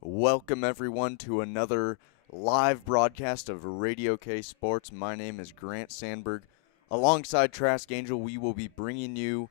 Welcome, everyone, to another live broadcast of Radio K Sports. My name is Grant Sandberg. Alongside Trask Angel, we will be bringing you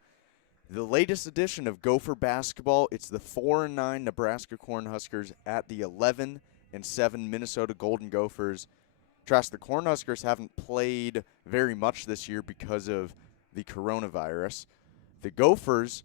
the latest edition of Gopher basketball. It's the 4-9 Nebraska Cornhuskers at the 11-7 Minnesota Golden Gophers. Trask, the Cornhuskers haven't played very much this year because of the coronavirus. The Gophers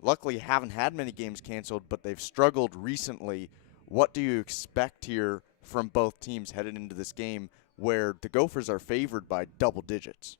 luckily haven't had many games canceled, but they've struggled recently. What do you expect here from both teams headed into this game where the Gophers are favored by double digits?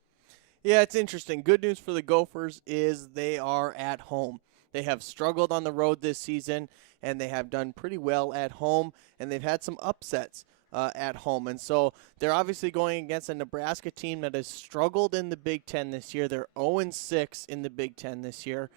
Yeah, it's interesting. Good news for the Gophers is they are at home. They have struggled on the road this season, and they have done pretty well at home, and they've had some upsets at home. And so they're obviously going against a Nebraska team that has struggled in the Big Ten this year. They're 0-6 in the Big Ten this year.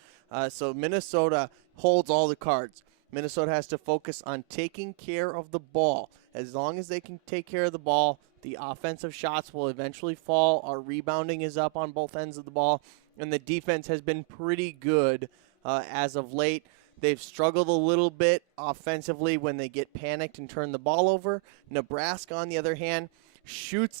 So Minnesota holds all the cards. Minnesota has to focus on taking care of the ball. As long as they can take care of the ball, the offensive shots will eventually fall. Our rebounding is up on both ends of the ball, and the defense has been pretty good as of late. They've struggled a little bit offensively when they get panicked and turn the ball over. Nebraska, on the other hand, shoots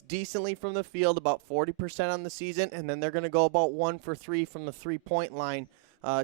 decently from the field, about 40% on the season, and then they're going to go about 1 for 3 from the three-point line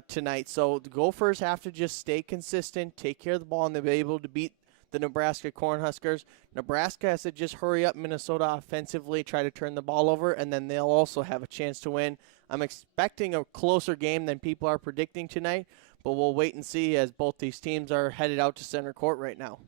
tonight. So the Gophers have to just stay consistent, take care of the ball, and they'll be able to beat the Nebraska Cornhuskers. Nebraska has to just hurry up Minnesota offensively, try to turn the ball over, and then they'll also have a chance to win. I'm expecting a closer game than people are predicting tonight, but we'll wait and see as both these teams are headed out to center court right now.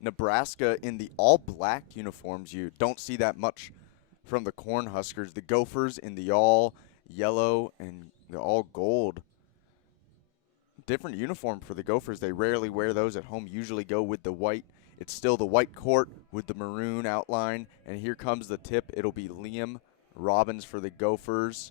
Nebraska in the all-black uniforms, you don't see that much from the Cornhuskers. The Gophers in the all-yellow and the all-gold. Different uniform for the Gophers. They rarely wear those at home, usually go with the white. It's still the white court with the maroon outline, and here comes the tip. It'll be Liam Robbins for the Gophers.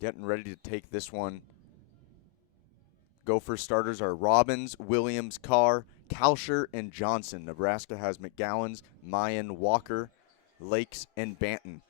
Getting ready to take this one. Gopher starters are Robbins, Williams, Carr, Kalsher, and Johnson. Nebraska has McGowens, Mayan, Walker, Lakes, and Banton.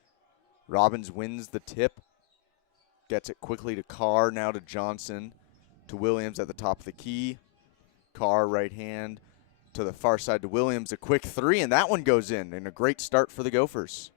Robbins wins the tip, gets it quickly to Carr, now to Johnson, to Williams at the top of the key. Carr right hand to the far side to Williams, a quick three, and that one goes in, and a great start for the Gophers.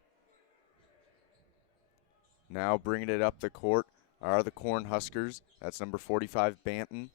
Now bringing it up the court are the Cornhuskers. That's number 45, Banton.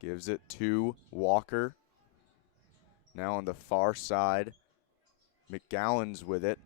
Gives it to Walker. Now on the far side, McGowan's with it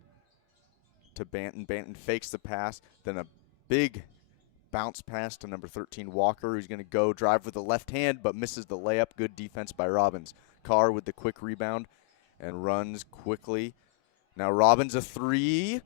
to Banton. Banton fakes the pass, then a big bounce pass to number 13, Walker, who's going to go drive with the left hand but misses the layup. Good defense by Robbins. Carr with the quick rebound and runs quickly. Now Robbins a three.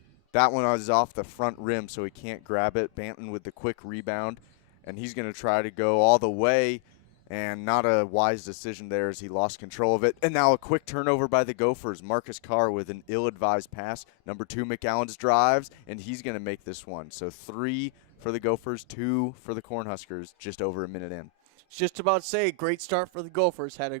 That one is off the front rim, so he can't grab it. Banton with the quick rebound, and he's going to try to go all the way, and not a wise decision there as he lost control of it. And now a quick turnover by the Gophers. Marcus Carr with an ill-advised pass. Number 2, McGowan's drives, and he's going to make this one. So 3 for the Gophers, 2 for the Cornhuskers, just over a minute in. Just about to say, great start for the Gophers. Had a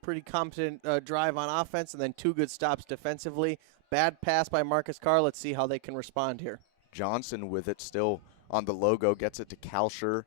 pretty competent drive on offense and then 2 good stops defensively. Bad pass by Marcus Carr. Let's see how they can respond here. Johnson with it still on the logo, gets it to Kalsher.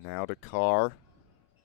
Now to Carr.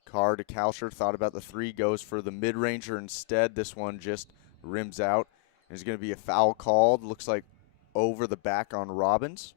Carr to Kalsher, thought about the 3, goes for the mid-ranger instead. This one just rims out. There's going to be a foul called. Looks like over the back on Robbins.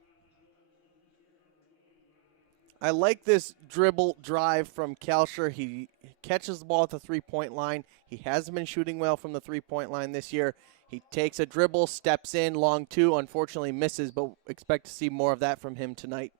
I like this dribble drive from Kalsher. He catches the ball at the three-point line. He hasn't been shooting well from the three-point line this year. He takes a dribble, steps in, long 2, unfortunately misses, but expect to see more of that from him tonight.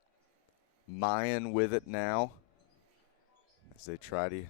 Mayan with it now as they try to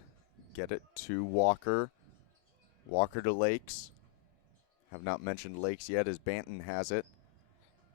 get it to Walker. Walker to Lakes. Have not mentioned Lakes yet as Banton has it.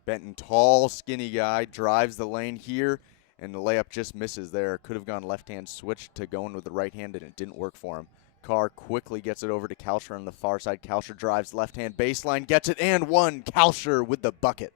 Banton, tall, skinny guy, drives the lane here, and the layup just misses there. Could have gone left-hand switch to going with the right hand, and it didn't work for him. Carr quickly gets it over to Kalsher on the far side. Kalsher drives left-hand baseline, gets it, and one. Kalsher with the bucket.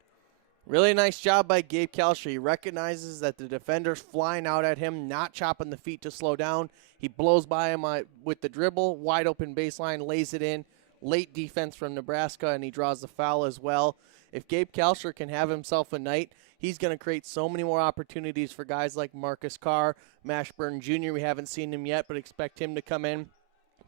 Really nice job by Gabe Kalsher. He recognizes that the defender's flying out at him, not chopping the feet to slow down. He blows by him with the dribble, wide open baseline, lays it in. Late defense from Nebraska, and he draws the foul as well. If Gabe Kalsher can have himself a night, he's going to create so many more opportunities for guys like Marcus Carr, Mashburn Jr. We haven't seen him yet, but expect him to come in.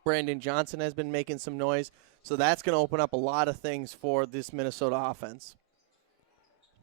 Brandon Johnson has been making some noise. So that's going to open up a lot of things for this Minnesota offense.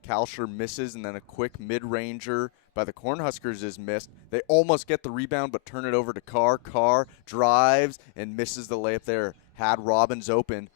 Kalsher misses, and then a quick mid-ranger by the Cornhuskers is missed. They almost get the rebound, but turn it over to Carr. Carr drives and misses the layup there. Had Robbins open,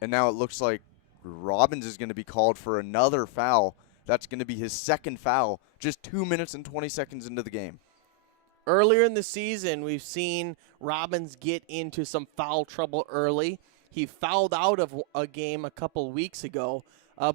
and now it looks like Robbins is going to be called for another foul. That's going to be his second foul, just 2 minutes and 20 seconds into the game. Earlier in the season, we've seen Robbins get into some foul trouble early. He fouled out of a game a couple weeks ago.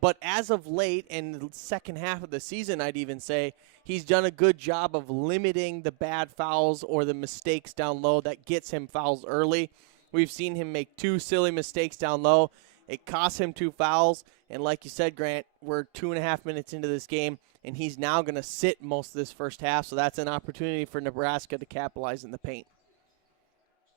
But as of late, in the second half of the season, I'd even say, he's done a good job of limiting the bad fouls or the mistakes down low that gets him fouls early. We've seen him make 2 silly mistakes down low. It cost him 2 fouls. And like you said, Grant, we're 2.5 minutes into this game, and he's now going to sit most of this first half. So that's an opportunity for Nebraska to capitalize in the paint.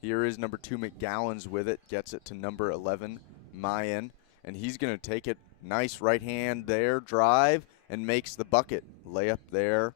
Here is number 2 McGowan's with it, gets it to number 11 Mayan. And he's going to take it, nice right hand there, drive, and makes the bucket. Layup there.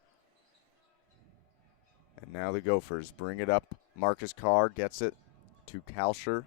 And now the Gophers bring it up. Marcus Carr gets it to Kalsher.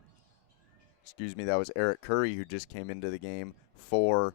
Excuse me, that was Eric Curry who just came into the game for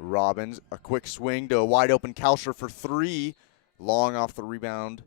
Robbins. A quick swing to a wide open Kalsher for 3. Long off the rebound,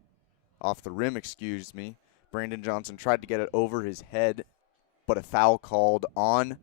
off the rim, excuse me. Brandon Johnson tried to get it over his head, but a foul called on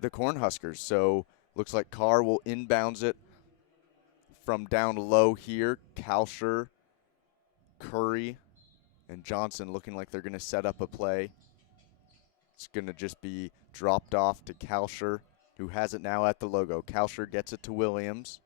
the Cornhuskers. So looks like Carr will inbounds it from down low here. Kalsher, Curry, and Johnson looking like they're going to set up a play. It's going to just be dropped off to Kalsher, who has it now at the logo. Kalsher gets it to Williams.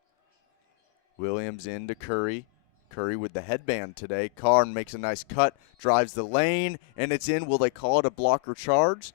Williams into Curry. Curry with the headband today. Carr makes a nice cut, drives the lane, and it's in. Will they call it a block or charge?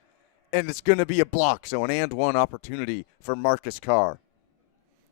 And it's going to be a block, so an and one opportunity for Marcus Carr.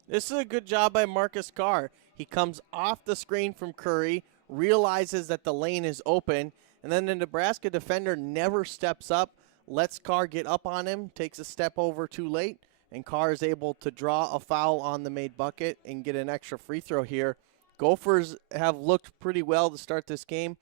This is a good job by Marcus Carr. He comes off the screen from Curry, realizes that the lane is open, and then the Nebraska defender never steps up, lets Carr get up on him, takes a step over too late, and Carr is able to draw a foul on the made bucket and get an extra free throw here. Gophers have looked pretty well to start this game,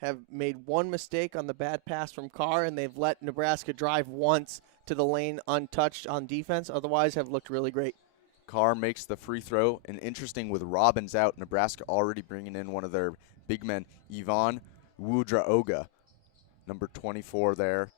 have made 1 mistake on the bad pass from Carr, and they've let Nebraska drive once to the lane untouched on defense. Otherwise, have looked really great. Carr makes the free throw, and interesting with Robbins out, Nebraska already bringing in one of their big men, Ivan Wudraoga, number 24 there.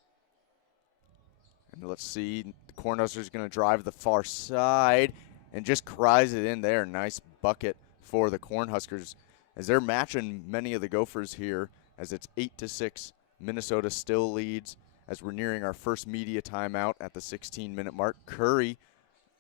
And let's see, the Cornhuskers going to drive the far side and just cries it in there. Nice bucket for the Cornhuskers as they're matching many of the Gophers here, as it's 8-6. Minnesota still leads as we're nearing our first media timeout at the 16-minute mark. Curry,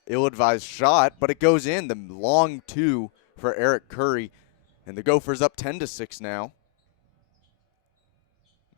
ill-advised shot, but it goes in. The long 2 for Eric Curry, and the Gophers up 10-6 now.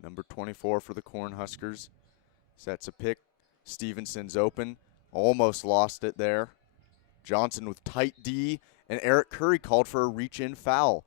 Number 24 for the Cornhuskers sets a pick. Stevenson's open, almost lost it there. Johnson with tight D, and Eric Curry called for a reach-in foul.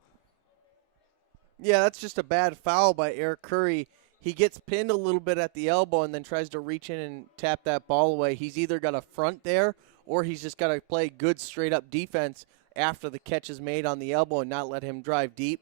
Yeah, that's just a bad foul by Eric Curry. He gets pinned a little bit at the elbow and then tries to reach in and tap that ball away. He's either got a front there or he's just got to play good straight-up defense after the catch is made on the elbow and not let him drive deep.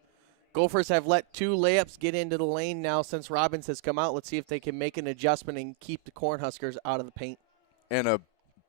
Gophers have let 2 layups get into the lane now since Robbins has come out. Let's see if they can make an adjustment and keep the Cornhuskers out of the paint. And a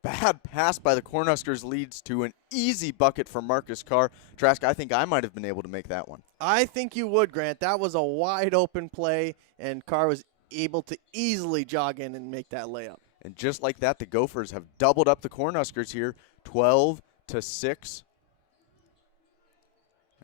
bad pass by the Cornhuskers leads to an easy bucket for Marcus Carr. Trask, I think I might have been able to make that one. I think you would, Grant. That was a wide-open play, and Carr was able to easily jog in and make that layup. And just like that, the Gophers have doubled up the Cornhuskers here, 12-6.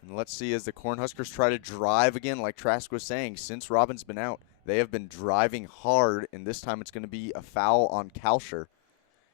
And let's see as the Cornhuskers try to drive again, like Trask was saying, since Robin's been out. They have been driving hard, and this time it's going to be a foul on Kalsher.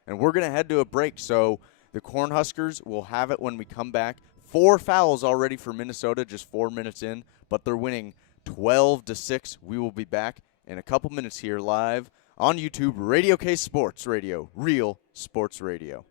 And we're going to head to a break, so the Cornhuskers will have it when we come back. 4 fouls already for Minnesota, just 4 minutes in, but they're winning 12-6. We will be back in a couple minutes here live on YouTube, Radio K Sports Radio, real sports radio.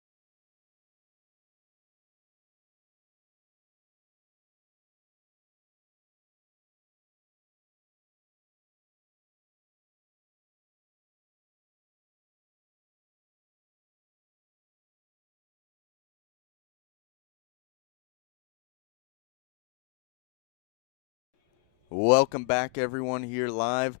Welcome back, everyone, here live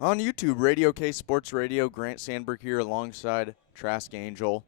on YouTube, Radio K Sports Radio. Grant Sandberg here alongside Trask Angel.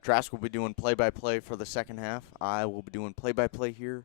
Trask will be doing play-by-play for the second half. I will be doing play-by-play here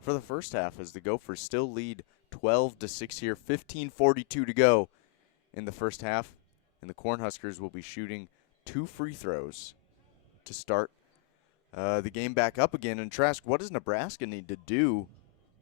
for the first half as the Gophers still lead 12-6 here, 15:42 to go in the first half. And the Cornhuskers will be shooting 2 free throws to start the game back up again. And Trask, what does Nebraska need to do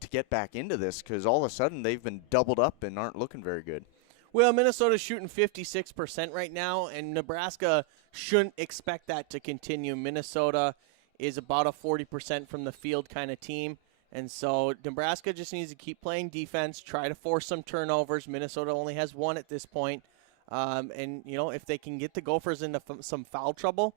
to get back into this? Because all of a sudden they've been doubled up and aren't looking very good. Well, Minnesota's shooting 56% right now, and Nebraska shouldn't expect that to continue. Minnesota is about a 40% from the field kind of team, and so Nebraska just needs to keep playing defense, try to force some turnovers. Minnesota only has 1 at this point. And, if they can get the Gophers into some foul trouble,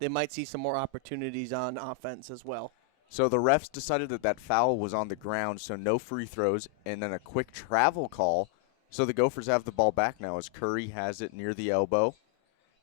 they might see some more opportunities on offense as well. So the refs decided that foul was on the ground, so no free throws, and then a quick travel call. So the Gophers have the ball back now as Curry has it near the elbow.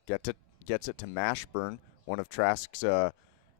Gets it to Mashburn, one of Trask's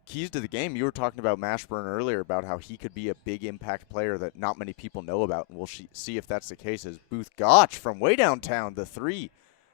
keys to the game. You were talking about Mashburn earlier about how he could be a big impact player that not many people know about, and we'll see if that's the case as Booth Gotch from way downtown, the 3.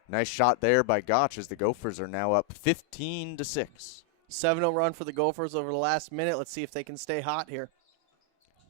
Nice shot there by Gotch as the Gophers are now up 15-6. 7-0 run for the Gophers over the last minute. Let's see if they can stay hot here.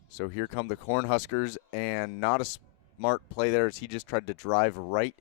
So here come the Cornhuskers, and not a smart play there as he just tried to drive right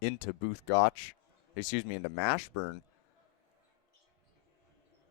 into into Mashburn.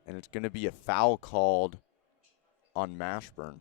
And it's going to be a foul called on Mashburn.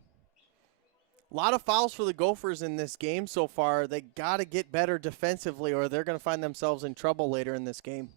A lot of fouls for the Gophers in this game so far. They got to get better defensively or they're going to find themselves in trouble later in this game.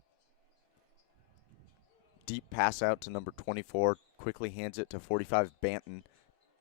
Deep pass out to number 24. Quickly hands it to 45 Banton.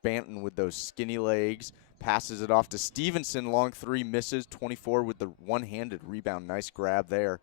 Banton with those skinny legs. Passes it off to Stevenson. Long 3 misses. 24 with the one-handed rebound. Nice grab there.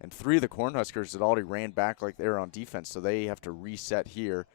And 3 of the Cornhuskers had already ran back like they were on defense, so they have to reset here.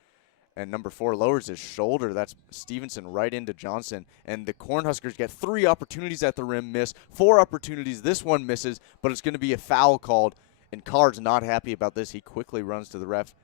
And number 4 lowers his shoulder. That's Stevenson right into Johnson. And the Cornhuskers get 3 opportunities at the rim, miss. 4 opportunities. This one misses, but it's going to be a foul called. And Carr's not happy about this. He quickly runs to the ref.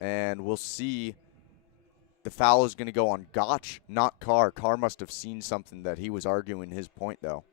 And we'll see. The foul is going to go on Gotch, not Carr. Carr must have seen something that he was arguing his point, though.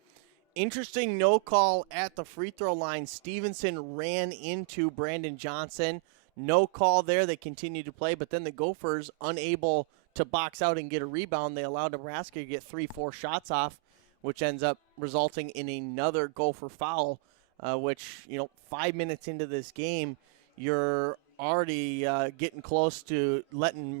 Interesting no call at the free throw line. Stevenson ran into Brandon Johnson. No call there. They continue to play, but then the Gophers, unable to box out and get a rebound, they allow Nebraska to get 3-4 shots off, which ends up resulting in another Gopher foul, which, 5 minutes into this game, you're already getting close to letting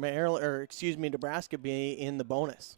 Nebraska be in the bonus.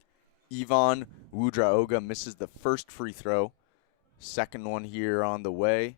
Ivan Wudraoga misses the first free throw. Second one here on the way.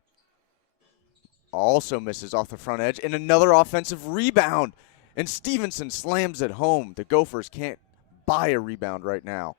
Also misses off the front edge, and another offensive rebound. And Stevenson slams it home. The Gophers can't buy a rebound right now.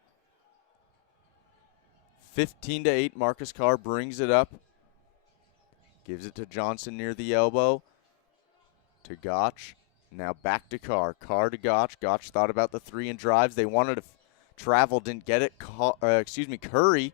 15-8, Marcus Carr brings it up. Gives it to Johnson near the elbow. To Gotch. Now back to Carr. Carr to Gotch. Gotch thought about the 3 and drives. They wanted to travel, didn't get it. Curry.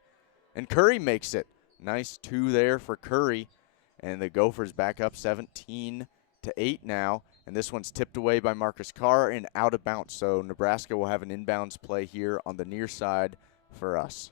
And Curry makes it. Nice 2 there for Curry. And the Gophers back up 17-8 now. And this one's tipped away by Marcus Carr and out of bounds. So Nebraska will have an inbounds play here on the near side for us.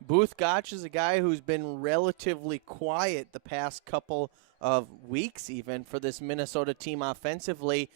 Booth Gotch is a guy who's been relatively quiet the past couple of weeks even for this Minnesota team offensively.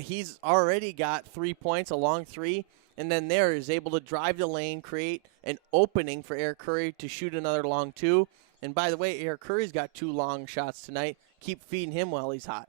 He's already got 3 points, a long 3. And then there is able to drive the lane, create an opening for Eric Curry to shoot another long 2. And by the way, Eric Curry's got 2 long shots tonight. Keep feeding him while he's hot.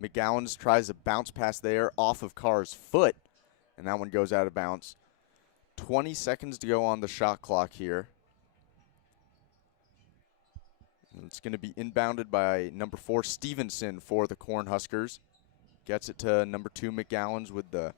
McGowan's tries a bounce pass there off of Carr's foot, and that one goes out of bounds. 20 seconds to go on the shot clock here. And it's going to be inbounded by number 4, Stevenson, for the Cornhuskers. Gets it to number 2, McGowan's with the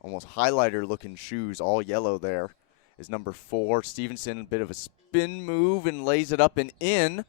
almost highlighter-looking shoes, all yellow there. Is number 4, Stevenson, a bit of a spin move and lays it up and in.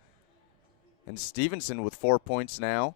And Stevenson with 4 points now.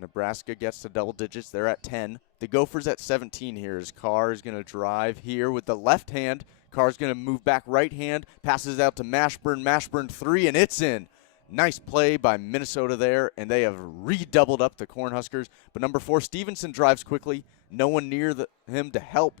Nebraska gets to double digits. They're at 10. The Gophers at 17 here as Carr is going to drive here with the left hand. Carr's going to move back right hand, passes out to Mashburn. Mashburn 3, and it's in. Nice play by Minnesota there, and they have redoubled up the Cornhuskers. But number 4, Stevenson drives quickly. No one near him to help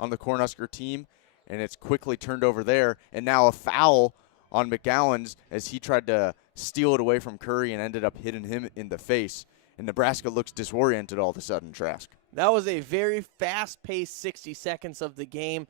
on the Cornhusker team, and it's quickly turned over there. And now a foul on McGowan's as he tried to steal it away from Curry and ended up hitting him in the face. And Nebraska looks disoriented all of a sudden, Trask. That was a very fast-paced 60 seconds of the game.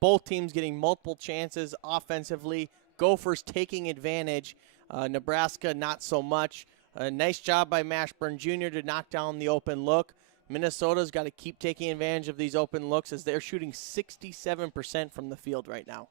Both teams getting multiple chances offensively. Gophers taking advantage. Nebraska not so much. Nice job by Mashburn Jr. to knock down the open look. Minnesota's got to keep taking advantage of these open looks as they're shooting 67% from the field right now.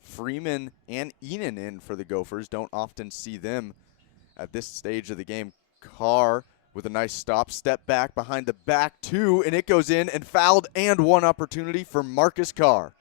Freeman and Enan in for the Gophers. Don't often see them at this stage of the game. Carr with a nice stop, step back behind the back two, and it goes in and fouled, and one opportunity for Marcus Carr.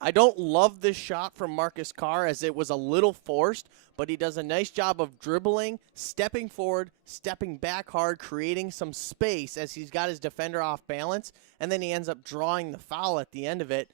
I don't love this shot from Marcus Carr as it was a little forced, but he does a nice job of dribbling, stepping forward, stepping back hard, creating some space as he's got his defender off balance, and then he ends up drawing the foul at the end of it.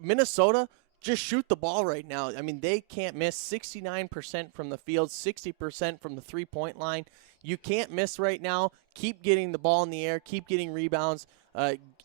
Minnesota, just shoot the ball right now. I mean, they can't miss. 69% from the field, 60% from the three-point line. You can't miss right now. Keep getting the ball in the air. Keep getting rebounds.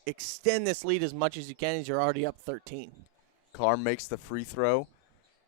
Extend this lead as much as you can as you're already up 13. Carr makes the free throw,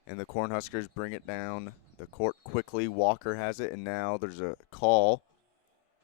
and the Cornhuskers bring it down the court quickly. Walker has it, and now there's a call.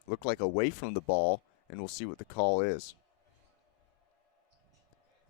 Looked like away from the ball, and we'll see what the call is.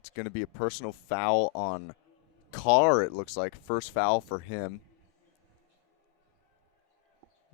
It's going to be a personal foul on Carr, it looks like. First foul for him.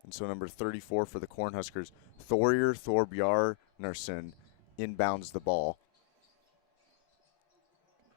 And so number 34 for the Cornhuskers, Thorjer Thorbjarnarson, inbounds the ball.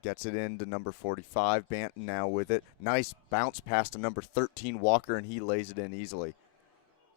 Gets it into number 45. Banton now with it. Nice bounce pass to number 13, Walker, and he lays it in easily.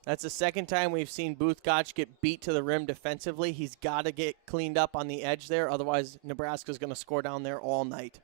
That's the second time we've seen Booth Gotch get beat to the rim defensively. He's got to get cleaned up on the edge there. Otherwise, Nebraska's going to score down there all night.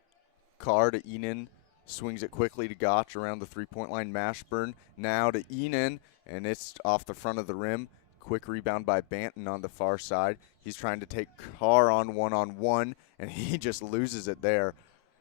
Carr to Enan. Swings it quickly to Gotch around the three-point line. Mashburn now to Enan, and it's off the front of the rim. Quick rebound by Banton on the far side. He's trying to take Carr on one-on-one, and he just loses it there.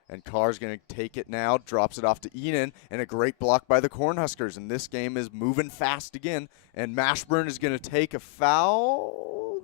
And Carr's going to take it now, drops it off to Enan, and a great block by the Cornhuskers. And this game is moving fast again. And Mashburn is going to take a foul.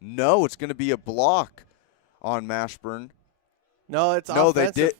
No, it's going to be a block on Mashburn. No, it's no, offensive. they did.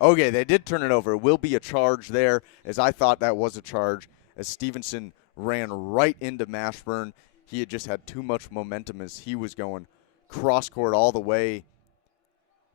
Okay, they did turn it over. It will be a charge there, as I thought that was a charge, as Stevenson ran right into Mashburn. He had just had too much momentum as he was going cross-court all the way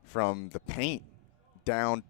from the paint down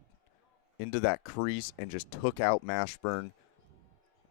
into that crease and just took out Mashburn.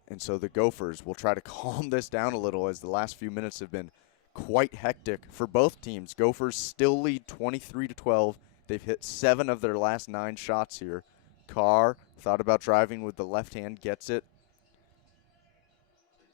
And so the Gophers will try to calm this down a little, as the last few minutes have been quite hectic for both teams. Gophers still lead 23-12. They've hit 7 of their last 9 shots here. Carr thought about driving with the left hand, gets it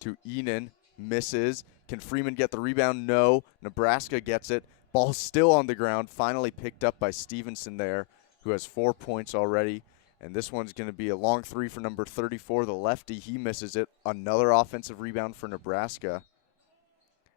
to Enan, misses. Can Freeman get the rebound? No. Nebraska gets it. Ball still on the ground, finally picked up by Stevenson there, who has 4 points already. And this one's going to be a long three for number 34, the lefty. He misses it. Another offensive rebound for Nebraska.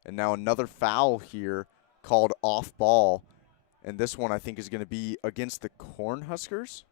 And now another foul here called off ball. And this one I think is going to be against the Cornhuskers.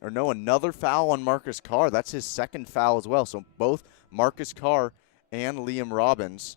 Or no, another foul on Marcus Carr. That's his second foul as well. So both Marcus Carr and Liam Robbins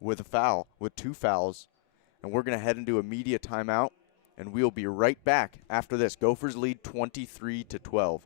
with a foul, with 2 fouls. And we're going to head into a media timeout, and we'll be right back after this. Gophers lead 23-12.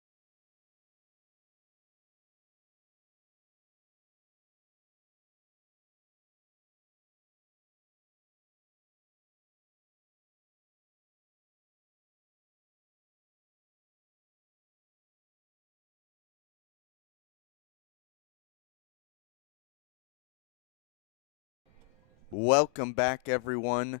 Welcome back, everyone,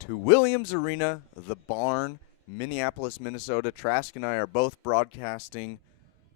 to Williams Arena, the barn, Minneapolis, Minnesota. Trask and I are both broadcasting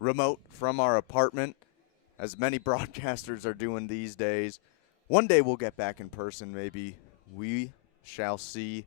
remote from our apartment, as many broadcasters are doing these days. One day we'll get back in person, maybe. We shall see,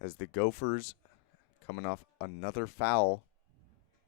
as the Gophers, coming off another foul,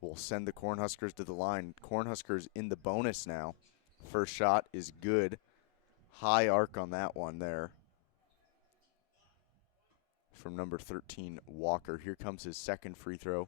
will send the Cornhuskers to the line. Cornhuskers in the bonus now. First shot is good. High arc on that one there from number 13, Walker. Here comes his second free throw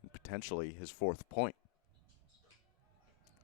and potentially his fourth point.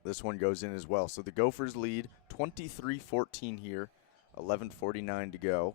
This one goes in as well. So the Gophers lead 23-14 here, 11:49 to go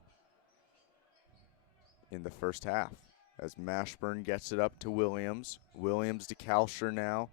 in the first half. As Mashburn gets it up to Williams. Williams to Kalsher now.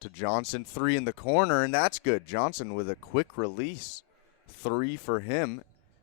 To Johnson, three in the corner, and that's good. Johnson with a quick release. Three for him,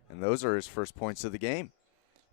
and those are his first points of the game.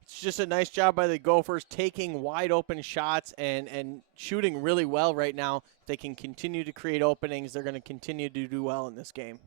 It's just a nice job by the Gophers taking wide open shots and shooting really well right now. If they can continue to create openings, they're going to continue to do well in this game.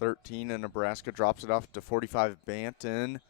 13 and Nebraska drops it off to 45 Banton.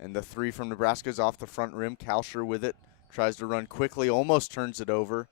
And the three from Nebraska is off the front rim. Kalsher with it. Tries to run quickly. Almost turns it over.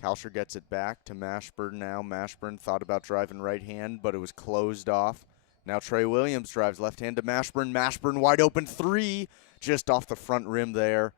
Kalsher gets it back to Mashburn now. Mashburn thought about driving right hand, but it was closed off. Now Trey Williams drives left hand to Mashburn. Mashburn wide open three. Just off the front rim there.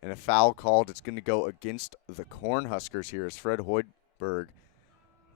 And a foul called. It's going to go against the Cornhuskers here as Fred Hoiberg,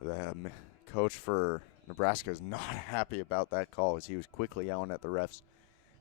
the coach for Nebraska, is not happy about that call as he was quickly yelling at the refs.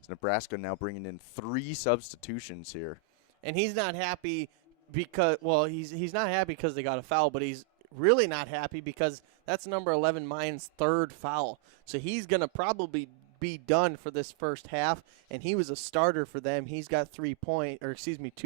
Nebraska now bringing in three substitutions here. And he's not happy because, well, he's not happy because they got a foul, but he's really not happy because that's number 11, Mayan's third foul. So he's going to probably be done for this first half, and he was a starter for them. He's got 2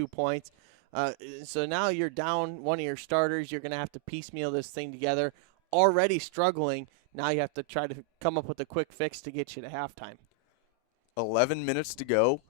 points. So now you're down one of your starters. You're going to have to piecemeal this thing together. Already struggling. Now you have to try to come up with a quick fix to get you to halftime. 11 minutes to go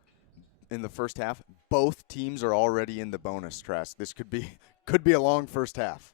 in the first half. Both teams are already in the bonus, Trask. This could be a long first half.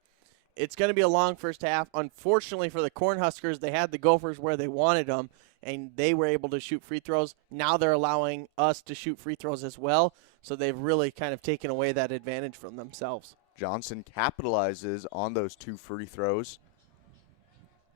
It's going to be a long first half. Unfortunately for the Cornhuskers, they had the Gophers where they wanted them, and they were able to shoot free throws. Now they're allowing us to shoot free throws as well, so they've really kind of taken away that advantage from themselves. Johnson capitalizes on those two free throws,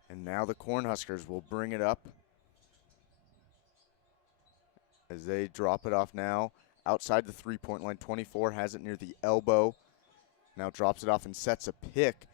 and now the Cornhuskers will bring it up as they drop it off now outside the three-point line. 24 has it near the elbow. Now drops it off and sets a pick.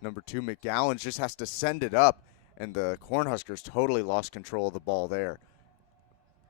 Number 2, McGowan, just has to send it up, and the Cornhuskers totally lost control of the ball there.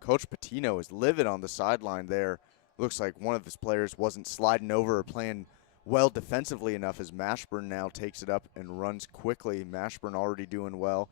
Coach Patino is livid on the sideline there. Looks like one of his players wasn't sliding over or playing well defensively enough as Mashburn now takes it up and runs quickly. Mashburn already doing well.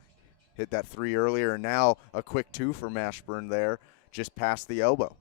Hit that three earlier, and now a quick two for Mashburn there, just past the elbow.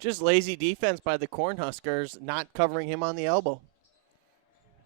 Just lazy defense by the Cornhuskers, not covering him on the elbow.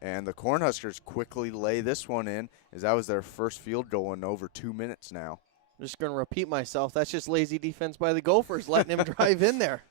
And the Cornhuskers quickly lay this one in, as that was their first field goal in over 2 minutes now. I'm just going to repeat myself. That's just lazy defense by the Gophers, letting him drive in there.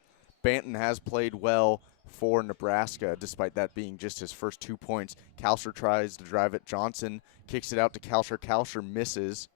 Banton has played well for Nebraska, despite that being just his first 2 points. Kalsher tries to drive it. Johnson kicks it out to Kalsher. Kalsher misses.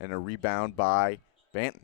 And a rebound by Banton.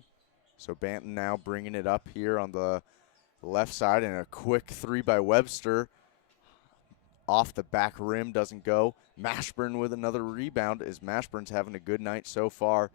So Banton now bringing it up here on the left side, and a quick three by Webster. Off the back rim, doesn't go. Mashburn with another rebound, as Mashburn's having a good night so far.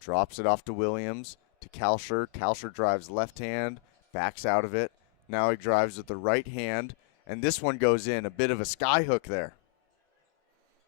Drops it off to Williams, to Kalsher. Kalsher drives left hand, backs out of it. Now he drives with the right hand, and this one goes in. A bit of a sky hook there.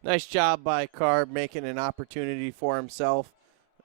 Nice job by Carb making an opportunity for himself.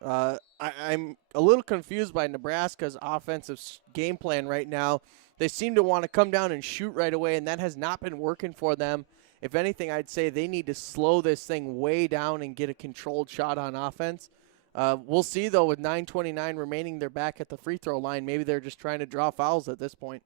I'm a little confused by Nebraska's offensive game plan right now. They seem to want to come down and shoot right away, and that has not been working for them. If anything, I'd say they need to slow this thing way down and get a controlled shot on offense. We'll see, though, with 9:29 remaining, they're back at the free throw line. Maybe they're just trying to draw fouls at this point.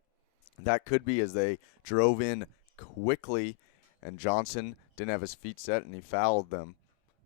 That could be, as they drove in quickly, and Johnson didn't have his feet set, and he fouled them.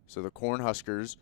So the Cornhuskers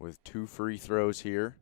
with 2 free throws here.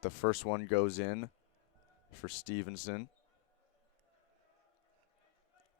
The first one goes in for Stevenson.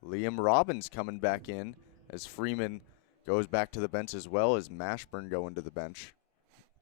Liam Robbins coming back in as Freeman goes back to the bench, as well as Mashburn going to the bench.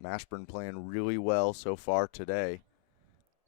Mashburn playing really well so far today.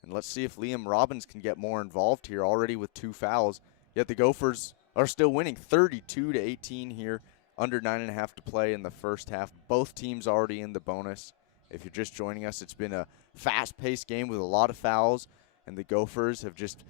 And let's see if Liam Robbins can get more involved here, already with 2 fouls. Yet the Gophers are still winning 32-18 here. Under 9.5 to play in the first half. Both teams already in the bonus. If you're just joining us, it's been a fast-paced game with a lot of fouls, and the Gophers have just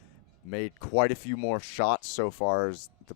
made quite a few more shots so far as the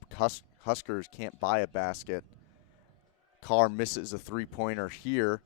Huskers can't buy a basket. Carr misses a three-pointer here.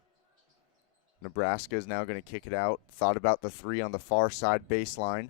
Nebraska is now going to kick it out. Thought about the 3 on the far side baseline.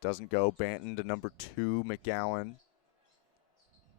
Doesn't go. Banton to number 2, McGowan.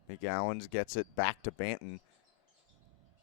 McGowan gets it back to Banton.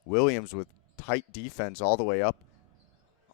Williams with tight defense all the way up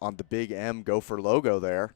on the big M Gopher logo there.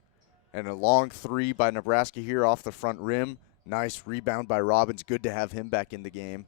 And a long 3 by Nebraska here off the front rim. Nice rebound by Robbins. Good to have him back in the game.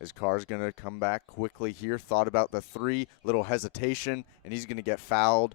As Carr's going to come back quickly here. Thought about the 3. Little hesitation, and he's going to get fouled.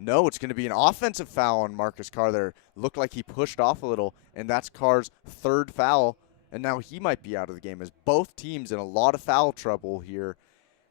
No, it's going to be an offensive foul on Marcus Carr there. Looked like he pushed off a little, and that's Carr's 3rd foul. And now he might be out of the game, as both teams in a lot of foul trouble here.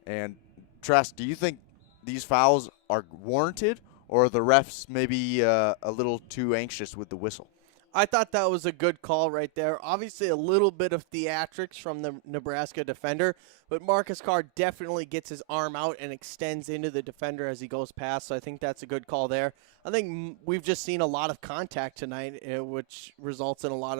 And, Trask, do you think these fouls are warranted, or are the refs maybe a little too anxious with the whistle? I thought that was a good call right there. Obviously, a little bit of theatrics from the Nebraska defender, but Marcus Carr definitely gets his arm out and extends into the defender as he goes past, so I think that's a good call there. I think we've just seen a lot of contact tonight, which results in a lot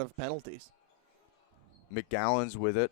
of penalties. McGowan's with it.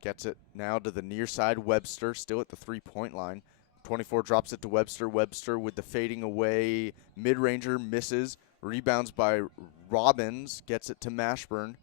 Gets it now to the near side. Webster still at the 3-point line. 24 drops it to Webster. Webster with the fading away mid-ranger, misses. Rebounds by Robbins. Gets it to Mashburn.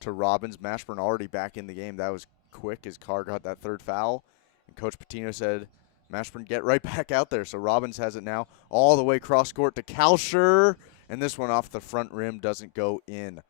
To Robbins. Mashburn already back in the game. That was quick as Carr got that 3rd foul. And Coach Patino said, Mashburn, get right back out there. So Robbins has it now all the way cross court to Kalsher. And this one off the front rim doesn't go in.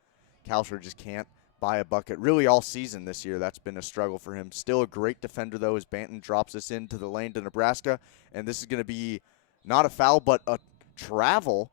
Kalsher just can't buy a bucket. Really all season this year, that's been a struggle for him. Still a great defender, though, as Banton drops this into the lane to Nebraska. And this is going to be not a foul, but a travel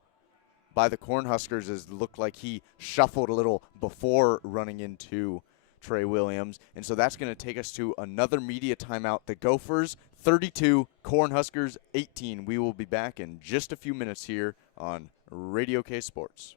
by the Cornhuskers, as it looked like he shuffled a little before running into Trey Williams. And so that's going to take us to another media timeout. The Gophers 32, Cornhuskers 18. We will be back in just a few minutes here on Radio K Sports.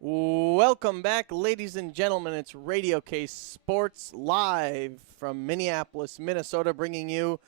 Welcome back, ladies and gentlemen. It's Radio K Sports live from Minneapolis, Minnesota, bringing you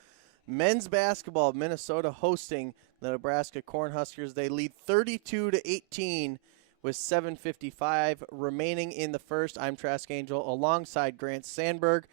men's basketball. Minnesota hosting The Nebraska Cornhuskers, they lead 32-18 with 7:55 remaining in the first. I'm Trask Angel alongside Grant Sandberg.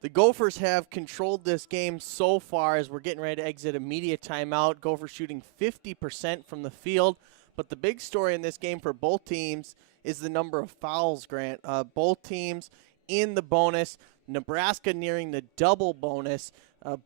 The Gophers have controlled this game so far as we're getting ready to exit a media timeout. Gophers shooting 50% from the field. But the big story in this game for both teams is the number of fouls, Grant. Both teams in the bonus. Nebraska nearing the double bonus.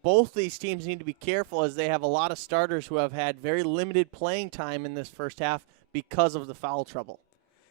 Both these teams need to be careful as they have a lot of starters who have had very limited playing time in this first half because of the foul trouble.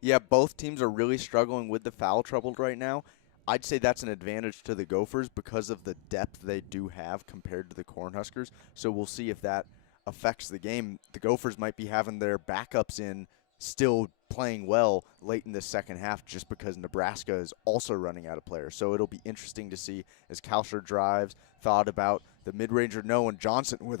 Yeah, both teams are really struggling with the foul trouble right now. I'd say that's an advantage to the Gophers because of the depth they do have compared to the Cornhuskers. So we'll see if that affects the game. The Gophers might be having their backups in still playing well late in the second half just because Nebraska is also running out of players. So it'll be interesting to see as Kalsher drives, thought about the mid-ranger Noah Johnson with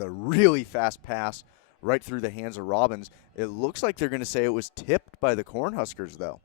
a really fast pass right through the hands of Robbins. It looks like they're going to say it was tipped by the Cornhuskers, though.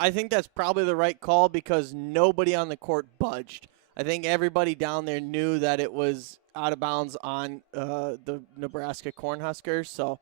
I think that's probably the right call because nobody on the court budged. I think everybody down there knew that it was out of bounds on the Nebraska Cornhuskers. So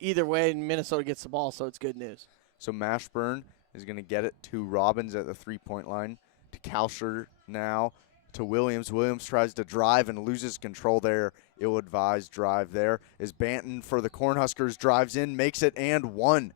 either way, Minnesota gets the ball, so it's good news. So Mashburn is going to get it to Robbins at the three-point line, to Kalsher now, to Williams. Williams tries to drive and loses control there. Ill-advised drive there. As Banton for the Cornhuskers drives in, makes it, and one.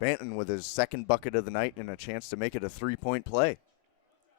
Banton with his second bucket of the night and a chance to make it a three-point play.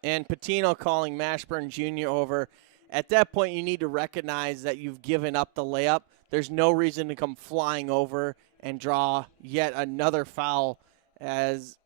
And Patino calling Mashburn Jr. over. At that point, you need to recognize that you've given up the layup. There's no reason to come flying over and draw yet another foul as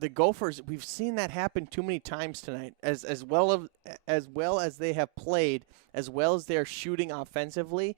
the Gophers, we've seen that happen too many times tonight. As well as they have played, as well as they're shooting offensively,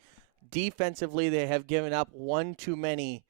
defensively they have given up one too many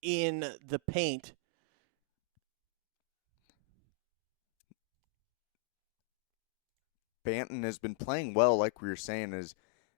in the paint. Banton has been playing well, like we were saying, as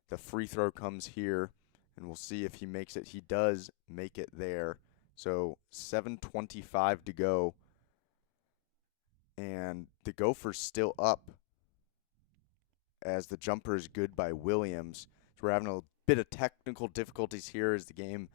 the free throw comes here, and we'll see if he makes it. He does make it there. So 7:25 to go, and the Gophers still up as the jumper is good by Williams. So we're having a bit of technical difficulties here as the game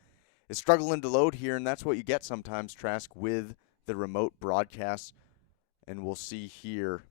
is struggling to load here, and that's what you get sometimes, Trask, with the remote broadcast. And we'll see here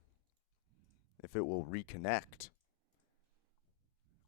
if it will reconnect.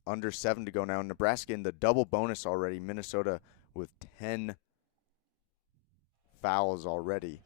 Under 7 to go now. Nebraska in the double bonus already. Minnesota with 10 fouls already.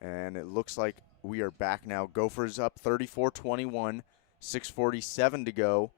And it looks like we are back now. Gophers up 34-21, 6:47 to go.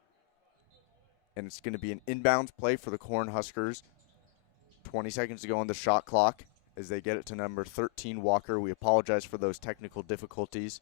And it's going to be an inbounds play for the Cornhuskers. 20 seconds to go on the shot clock as they get it to number 13, Walker. We apologize for those technical difficulties.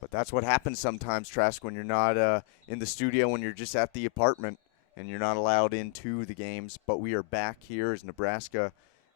But that's what happens sometimes, Trask, when you're not in the studio, when you're just at the apartment and you're not allowed into the games. But we are back here as Nebraska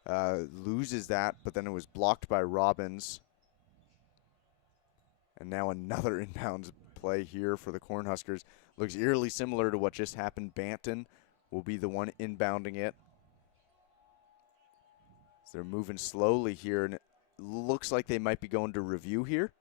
loses that, but then it was blocked by Robbins. And now another inbounds play here for the Cornhuskers. Looks eerily similar to what just happened. Banton will be the one inbounding it. So they're moving slowly here, and it looks like they might be going to review here.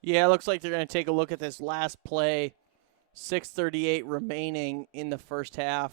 Yeah, it looks like they're going to take a look at this last play. 6:38 remaining in the first half.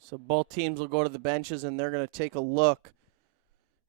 So both teams will go to the benches, and they're going to take a look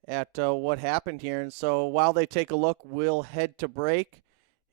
at what happened here. And so while they take a look, we'll head to break,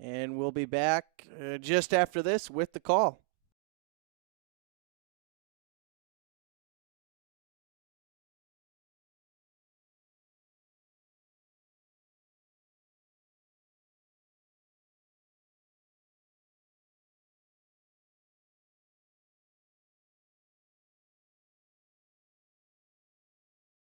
and we'll be back just after this with the call.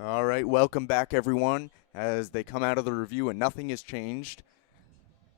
All right, welcome back, everyone. As they come out of the review and nothing has changed,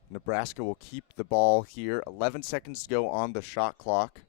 Nebraska will keep the ball here. 11 seconds to go on the shot clock.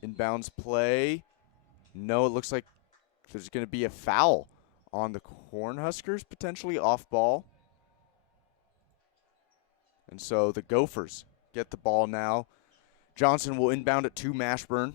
Inbounds play. No, it looks like there's going to be a foul on the Cornhuskers, potentially off ball. And so the Gophers get the ball now. Johnson will inbound it to Mashburn.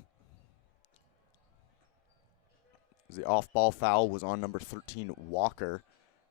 The off-ball foul was on number 13, Walker.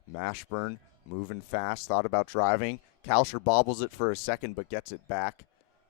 Mashburn moving fast, thought about driving. Kalsher bobbles it for a second but gets it back.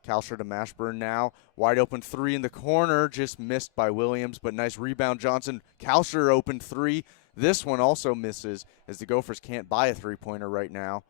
Kalsher to Mashburn now. Wide open three in the corner, just missed by Williams, but nice rebound, Johnson. Kalsher open three. This one also misses as the Gophers can't buy a three-pointer right now.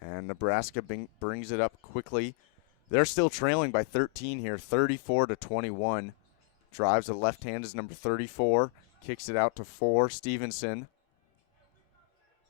And Nebraska brings it up quickly. They're still trailing by 13 here, 34-21. Drives the left hand is number 34. Kicks it out to 4, Stevenson.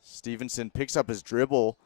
Stevenson picks up his dribble,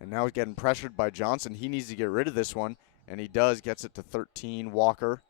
and now he's getting pressured by Johnson. He needs to get rid of this one, and he does. Gets it to 13, Walker.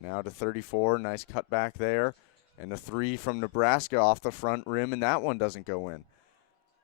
Now to 34, nice cutback there. And a three from Nebraska off the front rim, and that one doesn't go in.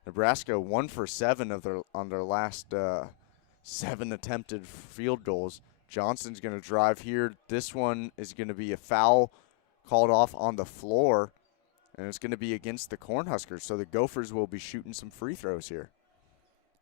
Nebraska 1 for 7 on their last 7 attempted field goals. Johnson's going to drive here. This one is going to be a foul called off on the floor, and it's going to be against the Cornhuskers. So the Gophers will be shooting some free throws here.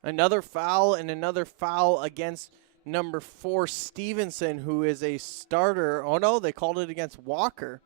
Another foul and another foul against number 4, Stevenson, who is a starter. Oh, no, they called it against Walker.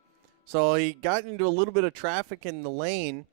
So he got into a little bit of traffic in the lane.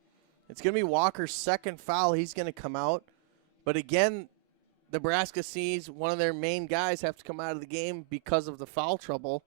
It's going to be Walker's second foul. He's going to come out. But again, Nebraska sees one of their main guys have to come out of the game because of the foul trouble.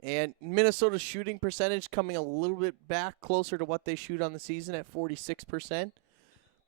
And Minnesota's shooting percentage coming a little bit back closer to what they shoot on the season at 46%.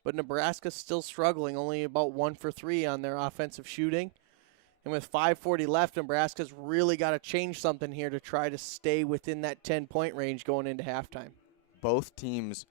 But Nebraska's still struggling, only about 1 for 3 on their offensive shooting. And with 5:40 left, Nebraska's really got to change something here to try to stay within that 10-point range going into halftime. Both teams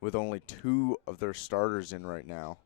with only 2 of their starters in right now.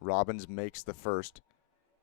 Robbins makes the first.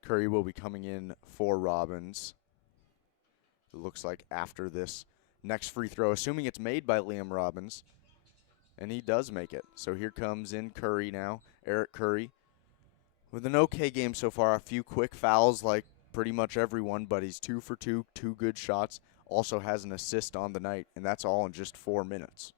Curry will be coming in for Robbins. It looks like after this next free throw, assuming it's made by Liam Robbins. And he does make it. So here comes in Curry now, Eric Curry. With an okay game so far, a few quick fouls like pretty much everyone, but he's 2 for 2, 2 good shots. Also has an assist on the night, and that's all in just 4 minutes.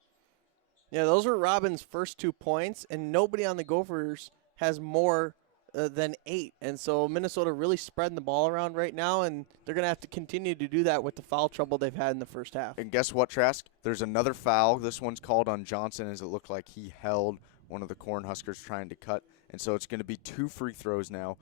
Yeah, those were Robbins' first 2 points, and nobody on the Gophers has more than 8. And so Minnesota really spreading the ball around right now, and they're going to have to continue to do that with the foul trouble they've had in the first half. And guess what, Trask? There's another foul. This one's called on Johnson as it looked like he held one of the Cornhuskers trying to cut. And so it's going to be 2 free throws now.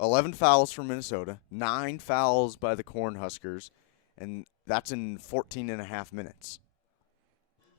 11 fouls for Minnesota, 9 fouls by the Cornhuskers, and that's in 14 and a half minutes.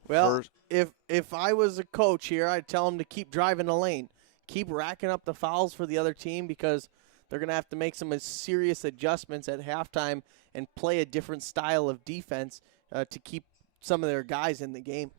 Well, if I was a coach here, I'd tell them to keep driving the lane. Keep racking up the fouls for the other team because they're going to have to make some serious adjustments at halftime and play a different style of defense to keep some of their guys in the game.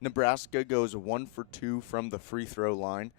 Nebraska goes 1 for 2 from the free throw line.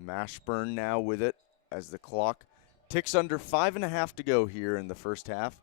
Mashburn now with it as the clock ticks under 5.5 to go here in the first half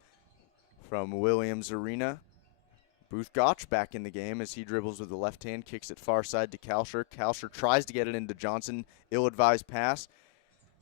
from Williams Arena. Booth Gotch back in the game as he dribbles with the left hand, kicks it far side to Kalsher. Kalsher tries to get it into Johnson. Ill-advised pass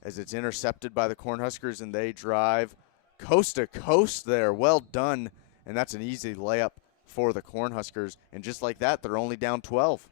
as it's intercepted by the Cornhuskers, and they drive coast to coast there. Well done, and that's an easy layup for the Cornhuskers. And just like that, they're only down 12.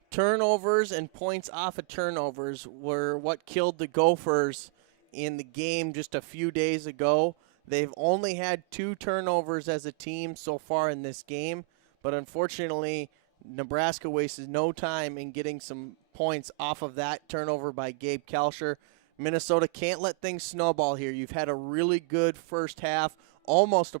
Turnovers and points off of turnovers were what killed the Gophers in the game just a few days ago. They've only had 2 turnovers as a team so far in this game, but unfortunately, Nebraska wasted no time in getting some points off of that turnover by Gabe Kalsher. Minnesota can't let things snowball here. You've had a really good first half, almost a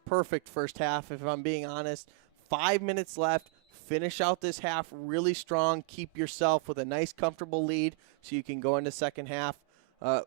perfect first half, if I'm being honest. 5 minutes left. Finish out this half really strong. Keep yourself with a nice, comfortable lead so you can go into second half.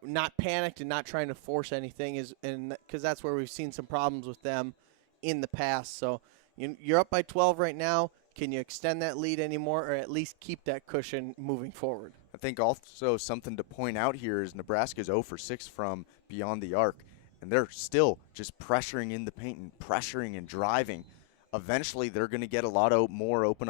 Not panicked and not trying to force anything, because that's where we've seen some problems with them in the past. So you're up by 12 right now. Can you extend that lead anymore, or at least keep that cushion moving forward? I think also something to point out here is Nebraska's 0 for 6 from beyond the arc, and they're still just pressuring in the paint and pressuring and driving. Eventually, they're going to get a lot more open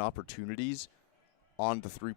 opportunities on the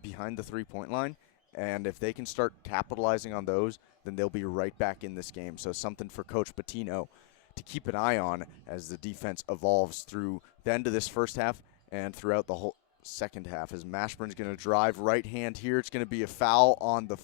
behind the three-point line. And if they can start capitalizing on those, then they'll be right back in this game. So something for Coach Patino to keep an eye on as the defense evolves through the end of this first half and throughout the whole second half. As Mashburn's going to drive right hand here, it's going to be a foul on the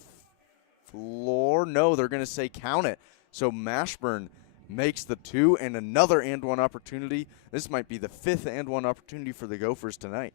floor. No, they're going to say count it. So Mashburn makes the 2 and another and 1 opportunity. This might be the 5th and 1 opportunity for the Gophers tonight.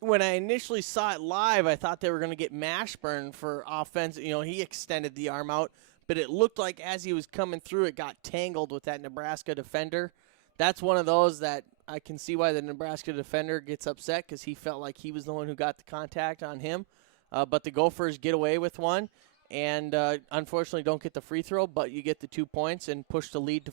When I initially saw it live, I thought they were going to get Mashburn for offense. You know, he extended the arm out, but it looked like as he was coming through, it got tangled with that Nebraska defender. That's one of those that I can see why the Nebraska defender gets upset because he felt like he was the one who got the contact on him. But the Gophers get away with one and unfortunately don't get the free throw, but you get the 2 points and push the lead to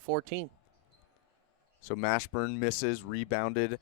14. So Mashburn misses, rebounded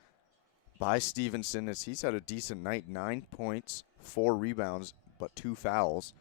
by Stevenson as he's had a decent night. 9 points, 4 rebounds, but 2 fouls.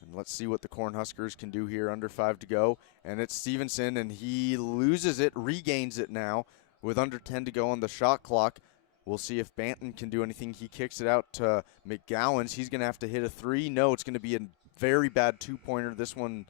And let's see what the Cornhuskers can do here. Under 5 to go. And it's Stevenson, and he loses it, regains it now with under 10 to go on the shot clock. We'll see if Banton can do anything. He kicks it out to McGowan's. He's going to have to hit a 3. No, it's going to be a very bad 2-pointer. This one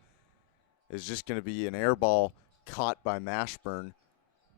is just going to be an air ball caught by Mashburn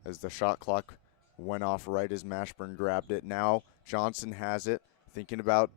as the shot clock went off right as Mashburn grabbed it. Now Johnson has it, thinking about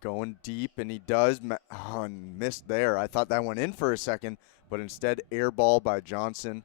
going deep, and he does. And missed there. I thought that went in for a second, but instead air ball by Johnson.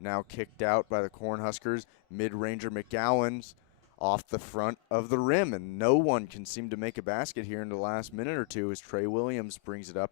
Now kicked out by the Cornhuskers. Mid-ranger McGowan's off the front of the rim, and no one can seem to make a basket here in the last minute or two as Trey Williams brings it up.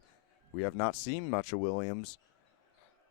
We have not seen much of Williams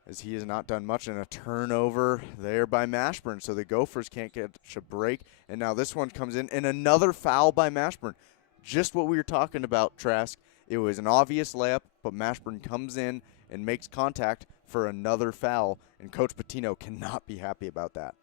as he has not done much, and a turnover there by Mashburn, so the Gophers can't get a break. And now this one comes in, and another foul by Mashburn. Just what we were talking about, Trask. It was an obvious layup, but Mashburn comes in and makes contact for another foul, and Coach Patino cannot be happy about that.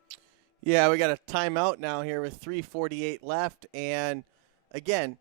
Yeah, we got a timeout now here with 3:48 left, and again,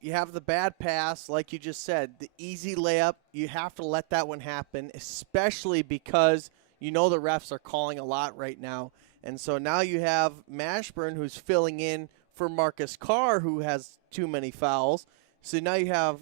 you have the bad pass, like you just said, the easy layup. You have to let that one happen, especially because you know the refs are calling a lot right now. And so now you have Mashburn who's filling in for Marcus Carr, who has too many fouls. So now you have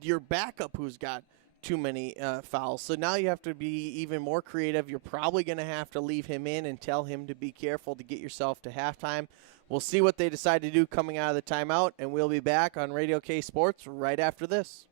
your backup who's got too many fouls. So now you have to be even more creative. You're probably going to have to leave him in and tell him to be careful to get yourself to halftime. We'll see what they decide to do coming out of the timeout, and we'll be back on Radio K Sports right after this.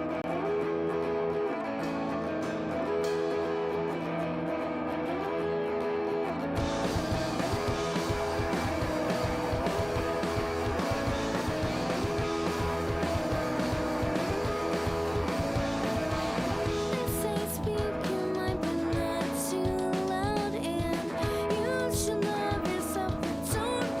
Don't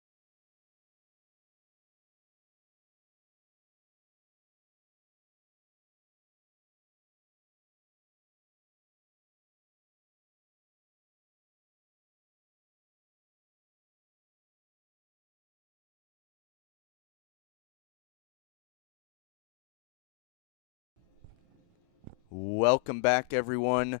Welcome back, everyone.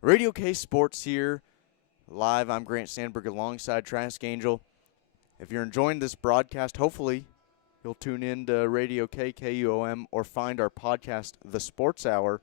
Radio K Sports here. Live, I'm Grant Sandberg alongside Trask Angel. If you're enjoying this broadcast, hopefully you'll tune in to Radio K, KUOM, or find our podcast, The Sports Hour,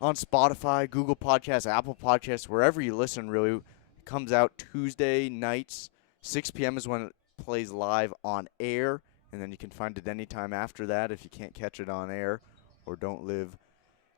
on Spotify, Google Podcasts, Apple Podcasts, wherever you listen, really. It comes out Tuesday nights. 6 p.m. is when it plays live on air, and then you can find it anytime after that if you can't catch it on air or don't live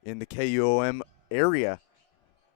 in the KUOM area.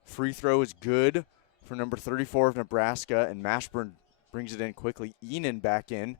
Free throw is good for number 34 of Nebraska, and Mashburn brings it in quickly. Enan back in.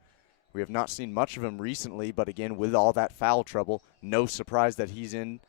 We have not seen much of him recently, but again, with all that foul trouble, no surprise that he's in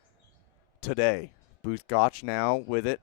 today. Booth Gotch now with it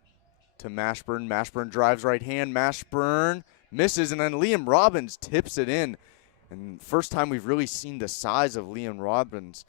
to Mashburn. Mashburn drives right hand. Mashburn misses, and then Liam Robbins tips it in. And first time we've really seen the size of Liam Robbins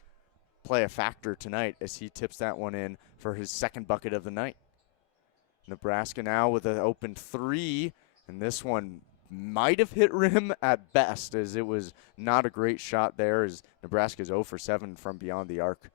play a factor tonight as he tips that one in for his second bucket of the night. Nebraska now with an open three, and this one might have hit rim at best, as it was not a great shot there, as Nebraska's 0 for 7 from beyond the arc.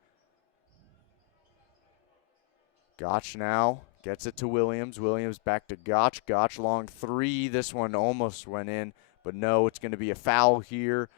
Gotch now gets it to Williams. Williams back to Gotch. Gotch long three. This one almost went in, but no, it's going to be a foul here.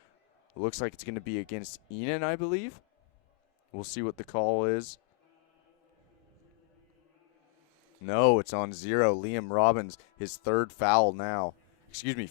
It looks like it's going to be against Enan, I believe. We'll see what the call is. No, it's on 0. Liam Robbins, his third foul now. Excuse me.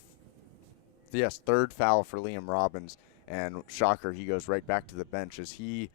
Yes, third foul for Liam Robbins. And shocker, he goes right back to the bench as he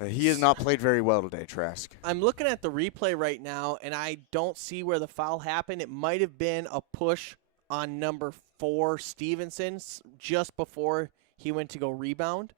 has not played very well today, Trask. I'm looking at the replay right now, and I don't see where the foul happened. It might have been a push on number 4, Stevenson, just before he went to go rebound.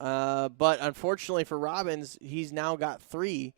But unfortunately for Robbins, he's now got 3.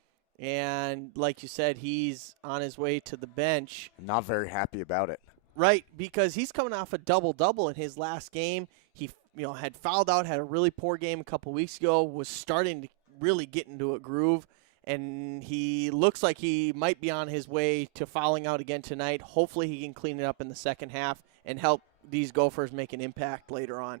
And like you said, he's on his way to the bench. Not very happy about it. Right, because he's coming off a double-double in his last game. He had fouled out, had a really poor game a couple weeks ago, was starting to really get into a groove, and he looks like he might be on his way to fouling out again tonight. Hopefully he can clean it up in the second half and help these Gophers make an impact later on.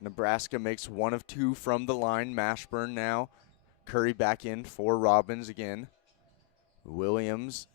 Nebraska makes 1 of 2 from the line. Mashburn now. Curry back in for Robbins again. Williams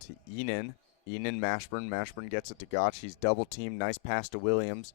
to Enan. Enan, Mashburn. Mashburn gets it to Gotch. He's double teamed. Nice pass to Williams.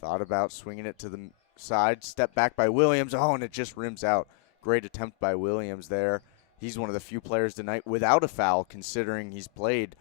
Thought about swinging it to the side. Step back by Williams. Oh, and it just rims out. Great attempt by Williams there. He's one of the few players tonight without a foul, considering he's played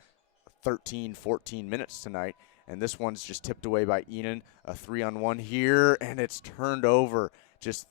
13, 14 minutes tonight. And this one's just tipped away by Enan. A 3-on-1 here, and it's turned over. Just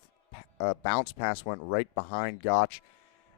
a bounce pass went right behind Gotch.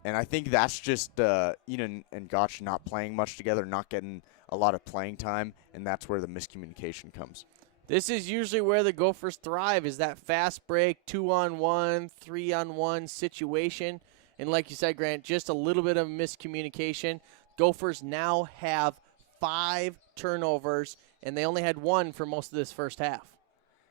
And I think that's just Enan and Gotch not playing much together, not getting a lot of playing time, and that's where the miscommunication comes. This is usually where the Gophers thrive, is that fast break, 2-on-1, 3-on-1 situation. And like you said, Grant, just a little bit of miscommunication. Gophers now have 5 turnovers, and they only had 1 for most of this first half.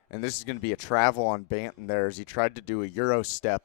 And this is going to be a travel on Banton there as he tried to do a Euro step,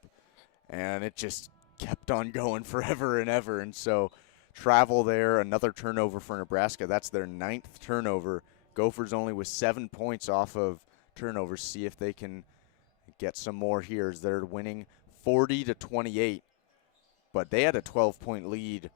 and it just kept on going forever and ever. And so travel there, another turnover for Nebraska. That's their 9th turnover. Gophers only with 7 points off of turnovers. See if they can get some more here as they're winning 40-28. But they had a 12-point lead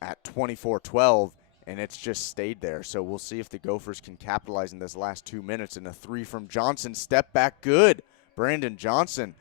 at 24-12. And it's just stayed there. So we'll see if the Gophers can capitalize in this last 2 minutes. And a 3 from Johnson. Step back good. Brandon Johnson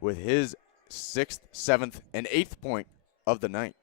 with his 6th, 7th, and 8th point of the night.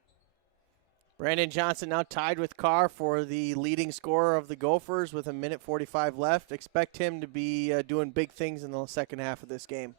Brandon Johnson now tied with Carr for the leading scorer of the Gophers with 1:45 left. Expect him to be doing big things in the second half of this game.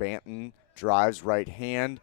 Banton drives right hand.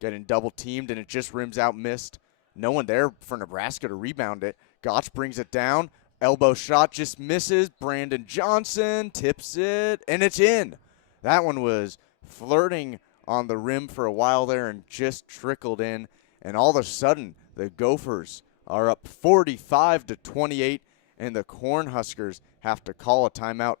Getting double teamed, and it just rims out, missed. No one there for Nebraska to rebound it. Gotch brings it down. Elbow shot just misses. Brandon Johnson tips it, and it's in. That one was flirting on the rim for a while there and just trickled in. And all of a sudden, the Gophers are up 45-28, and the Cornhuskers have to call a timeout.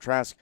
Trask,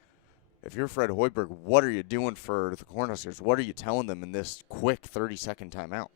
if you're Fred Hoiberg, what are you doing for the Cornhuskers? What are you telling them in this quick 30-second timeout?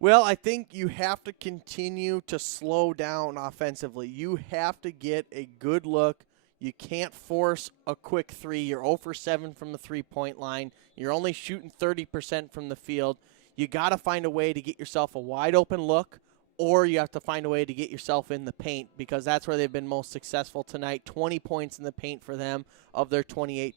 Well, I think you have to continue to slow down offensively. You have to get a good look. You can't force a quick three. You're 0 for 7 from the three-point line. You're only shooting 30% from the field. You got to find a way to get yourself a wide-open look, or you have to find a way to get yourself in the paint, because that's where they've been most successful tonight. 20 points in the paint for them of their 28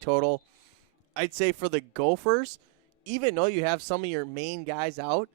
total. I'd say for the Gophers, even though you have some of your main guys out,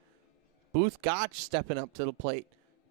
Booth Gotch stepping up to the plate.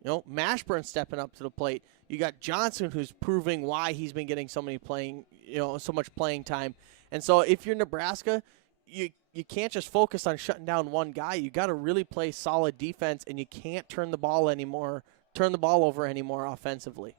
Mashburn stepping up to the plate. You got Johnson, who's proving why he's been getting so much playing time. And so if you're Nebraska, you can't just focus on shutting down one guy. You got to really play solid defense, and you can't turn the ball over anymore offensively.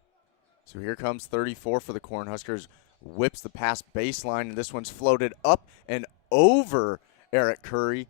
So here comes 34 for the Cornhuskers. Whips the pass baseline, and this one's floated up and over Eric Curry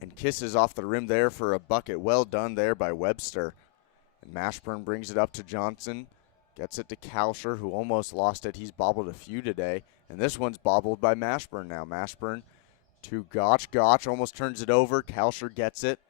and kisses off the rim there for a bucket. Well done there by Webster. And Mashburn brings it up to Johnson. Gets it to Kalsher, who almost lost it. He's bobbled a few today. And this one's bobbled by Mashburn now. Mashburn to Gotch. Gotch almost turns it over. Kalsher gets it.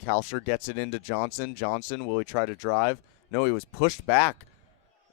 Kalsher gets it into Johnson. Johnson, will he try to drive? No, he was pushed back.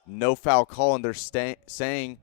No foul call, and they're saying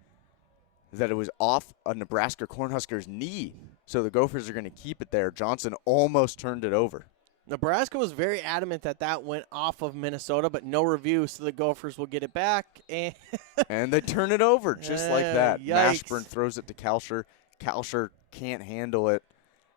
that it was off a Nebraska Cornhuskers knee. So the Gophers are going to keep it there. Johnson almost turned it over. Nebraska was very adamant that went off of Minnesota, but no review, so the Gophers will get it back. And they turn it over just like that. Yikes. Mashburn throws it to Kalsher. Kalsher can't handle it,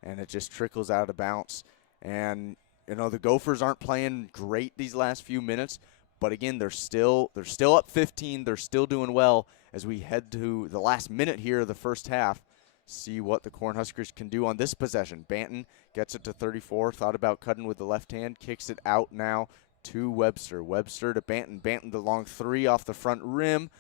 and it just trickles out of bounds. And, the Gophers aren't playing great these last few minutes, but again, they're still up 15. They're still doing well as we head to the last minute here of the first half. See what the Cornhuskers can do on this possession. Banton gets it to 34. Thought about cutting with the left hand. Kicks it out now to Webster. Webster to Banton. Banton the long three off the front rim.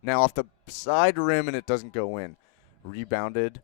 Now off the side rim, and it doesn't go in. Rebounded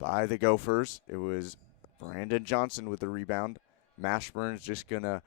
by the Gophers. It was Brandon Johnson with the rebound. Mashburn's just going to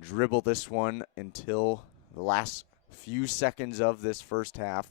dribble this one until the last few seconds of this first half.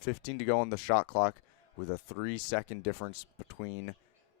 15 to go on the shot clock, with a 3-second difference between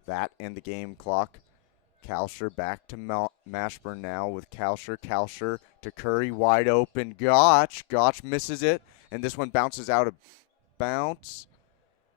that and the game clock. Kalsher back to Mashburn now with Kalsher. Kalsher to Curry, wide open. Gotch misses it, and this one bounces out of bounds,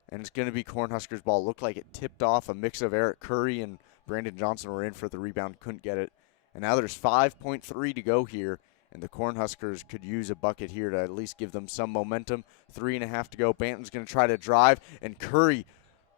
and it's going to be Cornhuskers ball. Looked like it tipped off. A mix of Eric Curry and Brandon Johnson were in for the rebound, couldn't get it. And now there's 5.3 to go here, and the Cornhuskers could use a bucket here to at least give them some momentum. 3.5 to go. Banton's going to try to drive, and Curry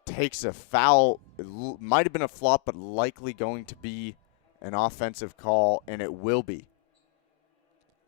takes a foul. It might have been a flop, but likely going to be an offensive call, and it will be.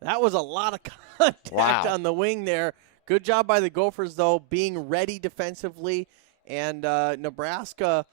That was a lot of contact on the wing there. Good job by the Gophers, though, being ready defensively. And Nebraska,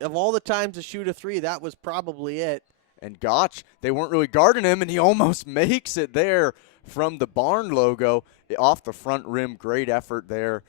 of all the times to shoot a three, that was probably it. And Gotch, they weren't really guarding him, and he almost makes it there from the barn logo off the front rim. Great effort there.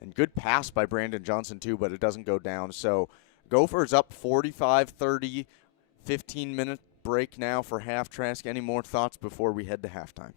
And good pass by Brandon Johnson, too, but it doesn't go down. So Gophers up 45-30, 15-minute break now for half. Trask, any more thoughts before we head to halftime?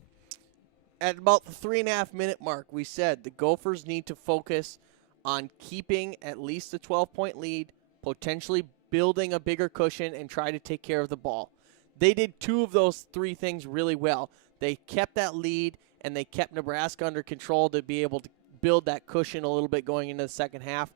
At about the 3.5-minute mark, we said the Gophers need to focus on keeping at least a 12-point lead, potentially building a bigger cushion, and try to take care of the ball. They did two of those three things really well. They kept that lead, and they kept Nebraska under control to be able to build that cushion a little bit going into the second half.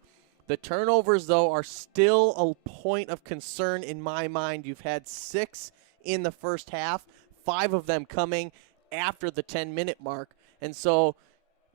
The turnovers, though, are still a point of concern in my mind. You've had 6 in the first half, 5 of them coming after the 10-minute mark. And so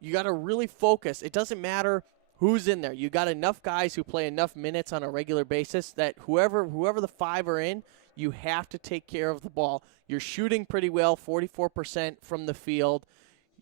you got to really focus. It doesn't matter who's in there. You got enough guys who play enough minutes on a regular basis that whoever the 5 are in, you have to take care of the ball. You're shooting pretty well, 44% from the field.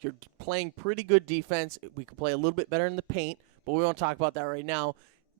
You're playing pretty good defense. We could play a little bit better in the paint, but we won't talk about that right now.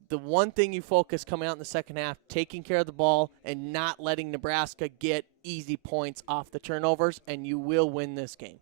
The one thing you focus coming out in the second half, taking care of the ball and not letting Nebraska get easy points off the turnovers, and you will win this game.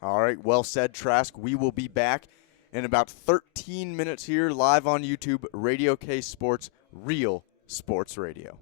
All right, well said, Trask. We will be back in about 13 minutes here live on YouTube, Radio K Sports, Real Sports Radio.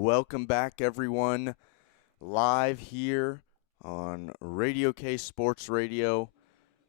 Welcome back, everyone, live here on Radio K Sports Radio.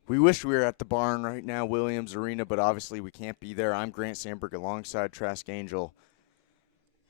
We wish we were at the barn right now, Williams Arena, but obviously we can't be there. I'm Grant Sandberg alongside Trask Angel.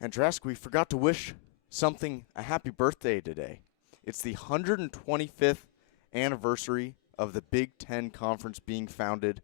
And Trask, we forgot to wish a happy birthday today. It's the 125th anniversary of the Big Ten Conference being founded.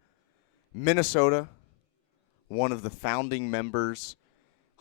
Minnesota, one of the founding members,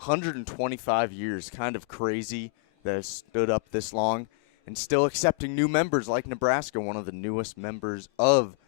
125 years, kind of crazy that it stood up this long, and still accepting new members like Nebraska, one of the newest members of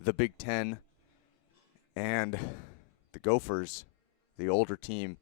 the Big Ten. And the Gophers, the older team,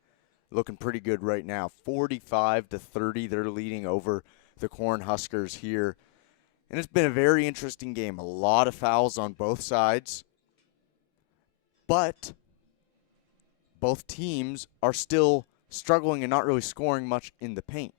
looking pretty good right now. 45-30, they're leading over the Cornhuskers here. And it's been a very interesting game. A lot of fouls on both sides. But both teams are still struggling and not really scoring much in the paint.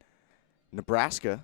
Nebraska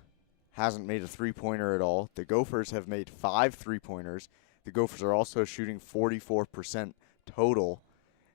hasn't made a three-pointer at all. The Gophers have made 5 3-pointers. The Gophers are also shooting 44% total,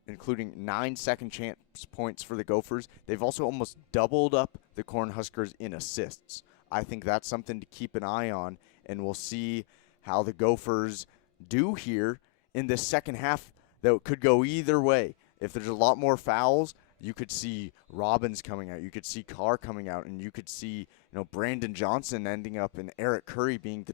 including 9 second chance points for the Gophers. They've also almost doubled up the Cornhuskers in assists. I think that's something to keep an eye on, and we'll see how the Gophers do here in this second half that could go either way. If there's a lot more fouls, you could see Robbins coming out. You could see Carr coming out, and you could see Brandon Johnson ending up and Eric Curry being the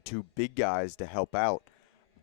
2 big guys to help out.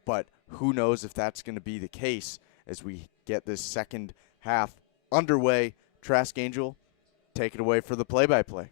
But who knows if that's going to be the case as we get this second half underway. Trask Angel, take it away for the play-by-play.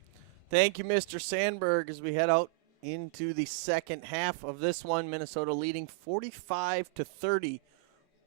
Thank you, Mr. Sandberg, as we head out into the second half of this one. Minnesota leading 45-30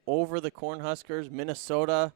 over the Cornhuskers. Minnesota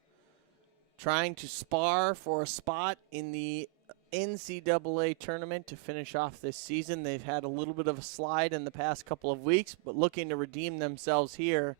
trying to spar for a spot in the NCAA tournament to finish off this season. They've had a little bit of a slide in the past couple of weeks, but looking to redeem themselves here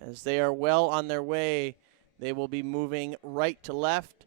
as they are well on their way. They will be moving right to left.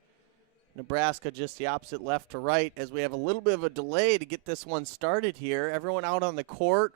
Nebraska just the opposite, left to right, as we have a little bit of a delay to get this one started here. Everyone out on the court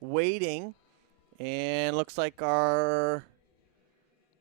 waiting, and looks like our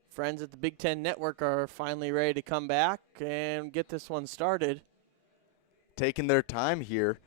friends at the Big Ten Network are finally ready to come back and get this one started. Taking their time here.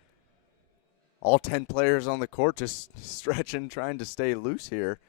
All 10 players on the court just stretching, trying to stay loose here.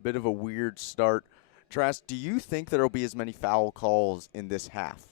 Bit of a weird start. Trask, do you think there will be as many foul calls in this half?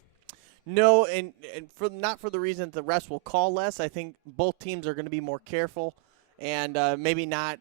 No, and not for the reason that the refs will call less. I think both teams are going to be more careful and maybe not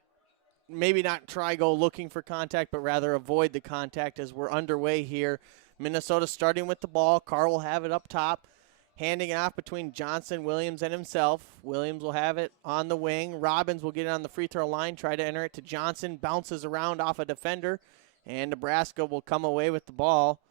try go looking for contact, but rather avoid the contact as we're underway here. Minnesota starting with the ball. Carr will have it up top, handing it off between Johnson, Williams, and himself. Williams will have it on the wing. Robbins will get it on the free throw line, try to enter it to Johnson, bounces around off a defender, and Nebraska will come away with the ball.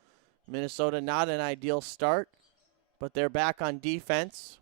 Minnesota not an ideal start, but they're back on defense.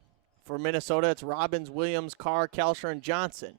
For Minnesota, it's Robbins, Williams, Carr, Kelscher, and Johnson.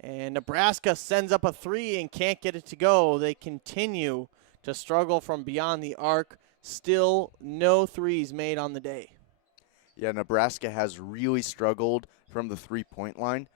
And Nebraska sends up a 3 and can't get it to go. They continue to struggle from beyond the arc. Still no threes made on the day. Yeah, Nebraska has really struggled from the three-point line.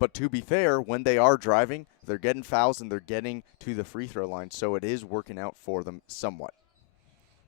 But to be fair, when they are driving, they're getting fouls and they're getting to the free throw line. So it is working out for them somewhat.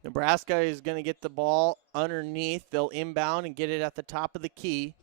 Nebraska is going to get the ball underneath. They'll inbound and get it at the top of the key.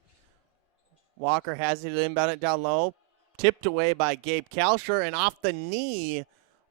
Walker has it, inbound it down low. Tipped away by Gabe Kalsher and off the knee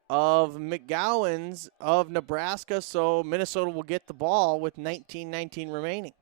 of McGowan's of Nebraska. So Minnesota will get the ball with 19-19 remaining.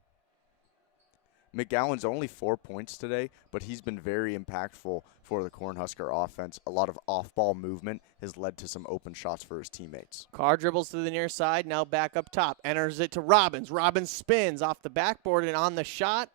McGowan's only 4 points today, but he's been very impactful for the Cornhusker offense. A lot of off-ball movement has led to some open shots for his teammates. Carr dribbles to the near side, now back up top. Enters it to Robbins. Robbins spins off the backboard and on the shot.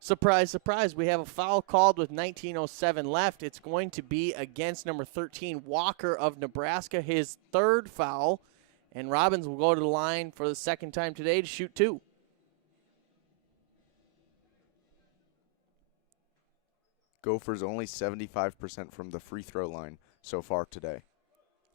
Surprise, surprise, we have a foul called with 19:07 left. It's going to be against number 13, Walker of Nebraska, his 3rd foul. And Robbins will go to the line for the 2nd time today to shoot 2. Gophers only 75% from the free throw line so far today.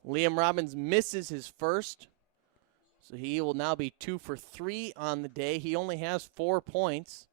Liam Robbins misses his first, so he will now be 2 for 3 on the day. He only has 4 points.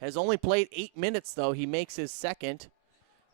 Has only played 8 minutes, though. He makes his 2nd,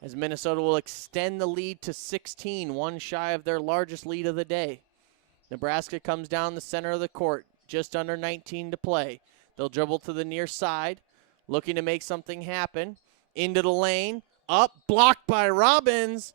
as Minnesota will extend the lead to 16, one shy of their largest lead of the day. Nebraska comes down the center of the court, just under 19 to play. They'll dribble to the near side, looking to make something happen. Into the lane, up, blocked by Robbins.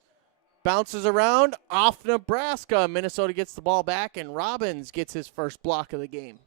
Bounces around, off Nebraska. Minnesota gets the ball back, and Robbins gets his first block of the game.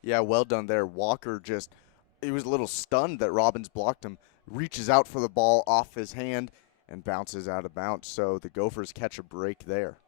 Yeah, well done there. Walker he was a little stunned that Robbins blocked him, reaches out for the ball off his hand, and bounces out of bounds. So the Gophers catch a break there.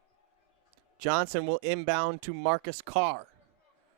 Johnson will inbound to Marcus Carr.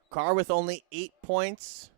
Carr with only 8 points,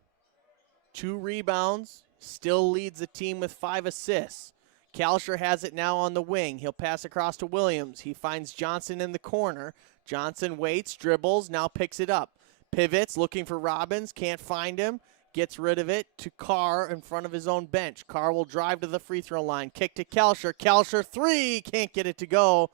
2 rebounds, still leads the team with 5 assists. Kalsher has it now on the wing. He'll pass across to Williams. He finds Johnson in the corner. Johnson waits, dribbles, now picks it up. Pivots, looking for Robbins, can't find him. Gets rid of it to Carr in front of his own bench. Carr will drive to the free throw line. Kick to Kalsher. Kalsher, 3, can't get it to go.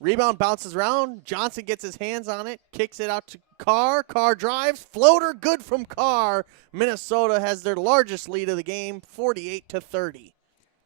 Rebound bounces around. Johnson gets his hands on it, kicks it out to Carr. Carr drives. Floater good from Carr. Minnesota has their largest lead of the game, 48-30.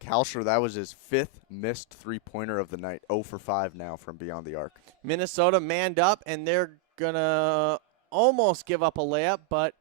Kalsher, that was his 5th missed three-pointer of the night. 0 for 5 now from beyond the arc. Minnesota manned up, and they're going to almost give up a layup, but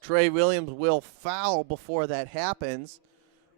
Trey Williams will foul before that happens.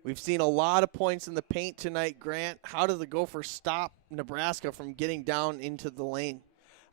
We've seen a lot of points in the paint tonight, Grant. How do the Gophers stop Nebraska from getting down into the lane?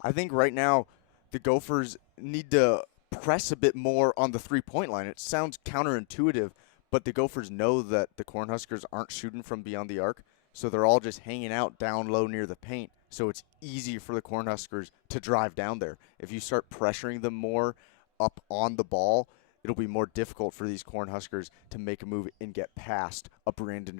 I think right now the Gophers need to press a bit more on the three-point line. It sounds counterintuitive, but the Gophers know that the Cornhuskers aren't shooting from beyond the arc, so they're all just hanging out down low near the paint. So it's easy for the Cornhuskers to drive down there. If you start pressuring them more up on the ball, it'll be more difficult for these Cornhuskers to make a move and get past a Brandon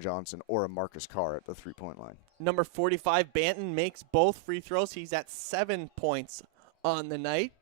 Johnson or a Marcus Carr at the three-point line. Number 45, Banton, makes both free throws. He's at 7 points on the night.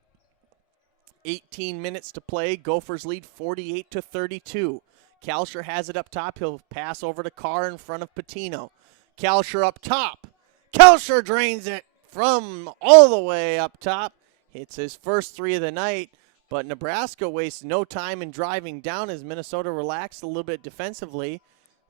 18 minutes to play. Gophers lead 48-32. Kalsher has it up top. He'll pass over to Carr in front of Patino. Kalsher up top. Kalsher drains it from all the way up top. Hits his first 3 of the night, but Nebraska wastes no time in driving down as Minnesota relaxed a little bit defensively.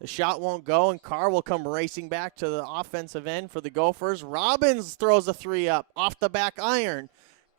The shot won't go, and Carr will come racing back to the offensive end for the Gophers. Robbins throws a 3 up off the back iron.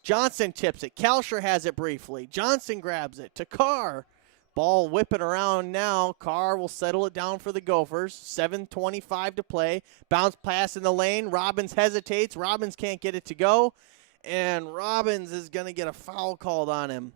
Johnson tips it. Kalsher has it briefly. Johnson grabs it to Carr. Ball whipping around now. Carr will settle it down for the Gophers. 7:25 to play. Bounce pass in the lane. Robbins hesitates. Robbins can't get it to go. And Robbins is going to get a foul called on him.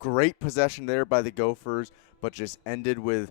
Great possession there by the Gophers, but just ended with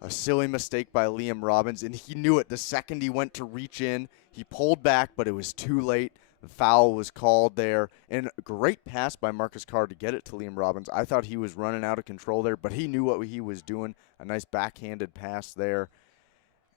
a silly mistake by Liam Robbins. And he knew it. The second he went to reach in, he pulled back, but it was too late. The foul was called there. And a great pass by Marcus Carr to get it to Liam Robbins. I thought he was running out of control there, but he knew what he was doing. A nice backhanded pass there.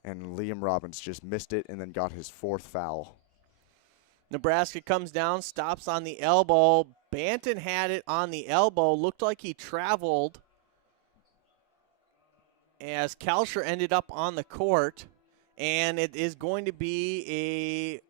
And Liam Robbins just missed it and then got his 4th foul. Nebraska comes down, stops on the elbow. Banton had it on the elbow. Looked like he traveled as Kalsher ended up on the court. And it is going to be a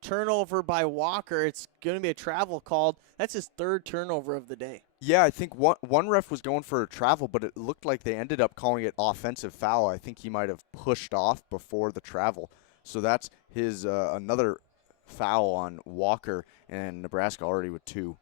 turnover by Walker. It's going to be a travel called. That's his 3rd turnover of the day. Yeah, I think one ref was going for a travel, but it looked like they ended up calling it offensive foul. I think he might have pushed off before the travel. So that's his another foul on Walker, and Nebraska already with 2.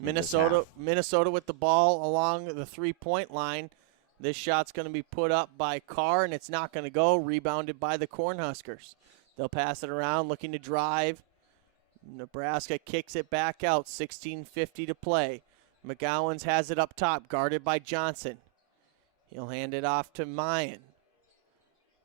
Minnesota with the ball along the 3-point line. This shot's going to be put up by Carr, and it's not going to go. Rebounded by the Cornhuskers. They'll pass it around, looking to drive. Nebraska kicks it back out. 16:50 to play. McGowan's has it up top, guarded by Johnson. He'll hand it off to Mayan.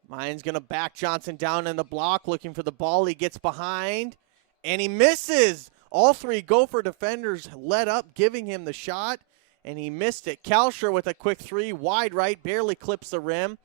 Mayan's going to back Johnson down in the block, looking for the ball. He gets behind, and he misses. All 3 Gopher defenders led up, giving him the shot, and he missed it. Kalsher with a quick 3, wide right, barely clips the rim.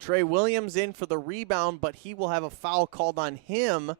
Trey Williams in for the rebound, but he will have a foul called on him.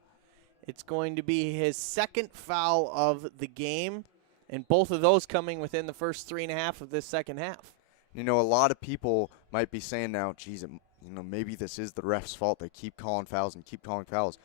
It's going to be his 2nd foul of the game, and both of those coming within the first 3.5 of this second half. You know, a lot of people might be saying now, geez, maybe this is the ref's fault. They keep calling fouls and keep calling fouls.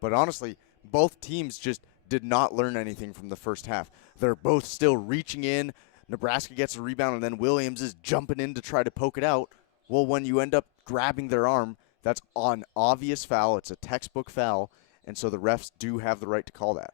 But honestly, both teams just did not learn anything from the first half. They're both still reaching in. Nebraska gets a rebound, and then Williams is jumping in to try to poke it out. Well, when you end up grabbing their arm, that's an obvious foul. It's a textbook foul, and so the refs do have the right to call that.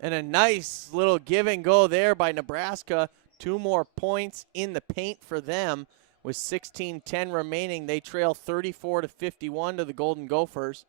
And a nice little give and go there by Nebraska 2 more points in the paint for them with 16:10 remaining. They trail 34-51 to the Golden Gophers.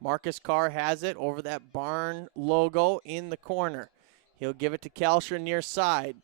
Marcus Carr has it over that barn logo in the corner. He'll give it to Kalsher near side.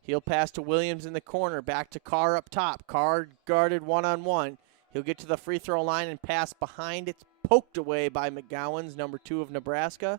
He'll pass to Williams in the corner, back to Carr up top. Carr guarded one-on-one. He'll get to the free throw line and pass behind. It's poked away by McGowan's, number 2 of Nebraska.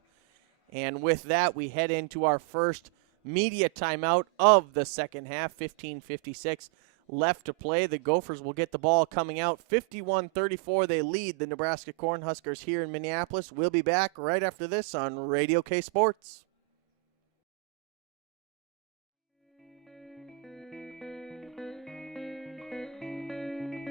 And with that, we head into our first media timeout of the second half. 15:56 left to play. The Gophers will get the ball coming out. 51-34, they lead the Nebraska Cornhuskers here in Minneapolis. We'll be back right after this on Radio K Sports.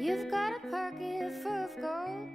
You've got a pocket full of gold.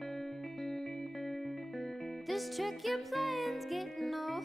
This trick you're playing's getting old.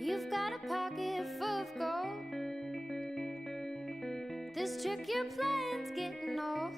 You've got a pocket full of gold. This trick you're playing's getting old.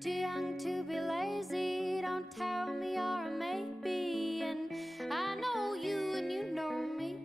Too young to be lazy, don't tell me you're a maybe. And I know you and you know me.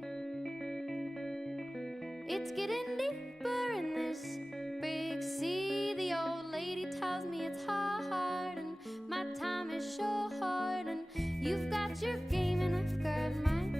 It's getting deeper in this big sea. The old lady tells me it's hard and my time is short. And you've got your game and I've got mine.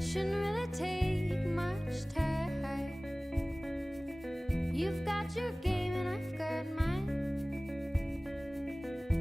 Shouldn't really take much time. You've got your game and I've got mine.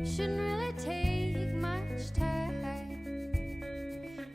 Shouldn't really take much time.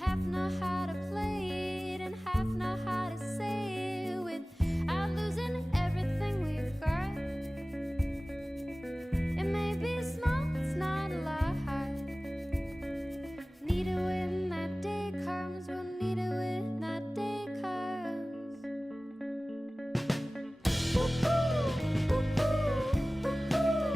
Half know how to play it and half know how to say it without losing everything we've got. It may be small, it's not a lot. Need it when that day comes, we'll need it when that day comes.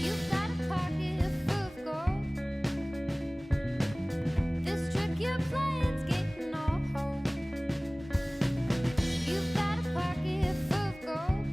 You've got a pocket full of gold. This trick you're playing's getting old. You've got a pocket full of gold.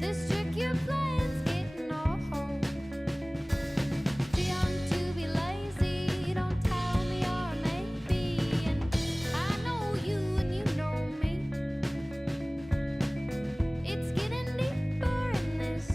This trick you're playing's getting old. Too young to be lazy, don't tell me you're a maybe. And I know you and you know me. It's getting deeper in this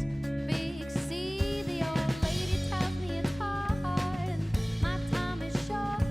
big sea. The old lady tells me it's hard and my time is short.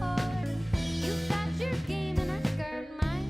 You've got your game and I've got mine.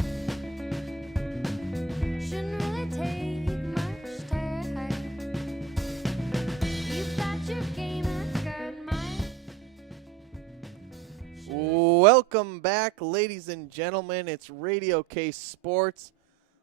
Shouldn't really take much time. You've got your game and I've got mine. Welcome back, ladies and gentlemen. It's Radio K Sports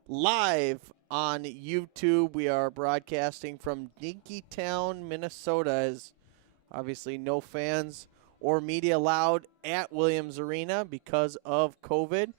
live on YouTube. We are broadcasting from Dinkytown, Minnesota, as obviously no fans or media allowed at Williams Arena because of COVID.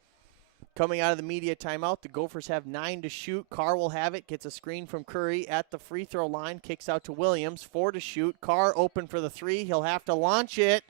Coming out of the media timeout, the Gophers have 9 to shoot. Carr will have it, gets a screen from Curry at the free throw line, kicks out to Williams, 4 to shoot. Carr open for the 3. He'll have to launch it,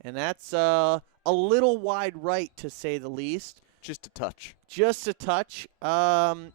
and that's a little wide right, to say the least. Just a touch. Just a touch. An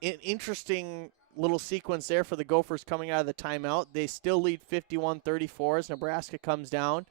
interesting little sequence there for the Gophers coming out of the timeout. They still lead 51-34 as Nebraska comes down.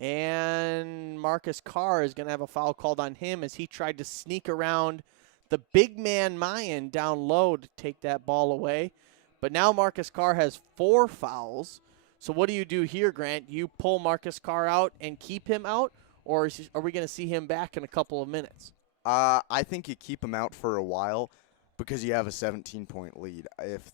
And Marcus Carr is going to have a foul called on him as he tried to sneak around the big man Mayan down low to take that ball away. But now Marcus Carr has 4 fouls. So what do you do here, Grant? You pull Marcus Carr out and keep him out, or are we going to see him back in a couple of minutes? I think you keep him out for a while because you have a 17-point lead. If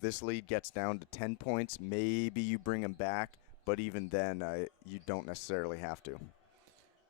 this lead gets down to 10 points, maybe you bring him back. But even then, you don't necessarily have to.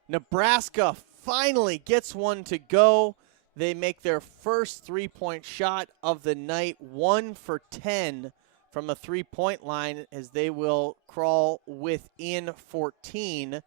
Nebraska finally gets one to go. They make their first three-point shot of the night, 1 for 10 from the three-point line, as they will crawl within 14.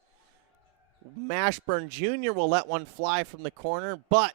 Mashburn Jr. will let one fly from the corner, but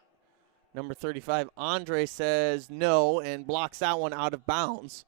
number 35, Andre, says no and blocks that one out of bounds.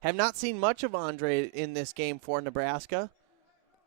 Have not seen much of Andre in this game for Nebraska.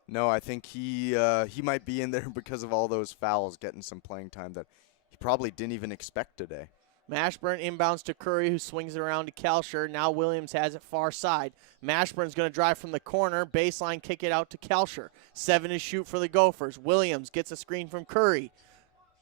No, I think he might be in there because of all those fouls, getting some playing time that he probably didn't even expect today. Mashburn inbounds to Curry, who swings it around to Kalsher. Now Williams has it far side. Mashburn's going to drive from the corner. Baseline, kick it out to Kalsher. 7 to shoot for the Gophers. Williams gets a screen from Curry.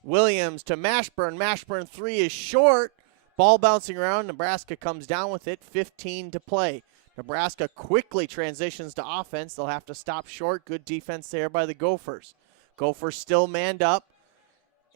Williams to Mashburn. Mashburn 3 is short. Ball bouncing around. Nebraska comes down with it. 15 to play. Nebraska quickly transitions to offense. They'll have to stop short. Good defense there by the Gophers. Gophers still manned up.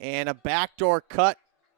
And a backdoor cut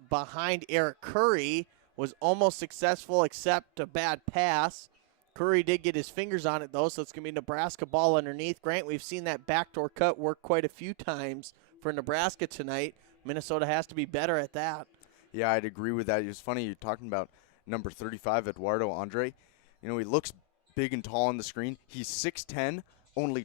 behind Eric Curry was almost successful except a bad pass. Curry did get his fingers on it, though, so it's going to be Nebraska ball underneath. Grant, we've seen that backdoor cut work quite a few times for Nebraska tonight. Minnesota has to be better at that. Yeah, I'd agree with that. It was funny you're talking about number 35, Eduardo Andre. You know, he looks big and tall on the screen. He's 6'10", only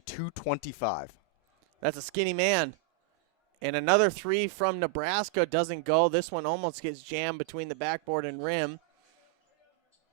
225. That's a skinny man. And another 3 from Nebraska doesn't go. This one almost gets jammed between the backboard and rim.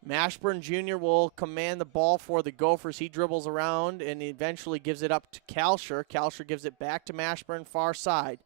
Mashburn Jr. will command the ball for the Gophers. He dribbles around and eventually gives it up to Kalsher. Kalsher gives it back to Mashburn far side.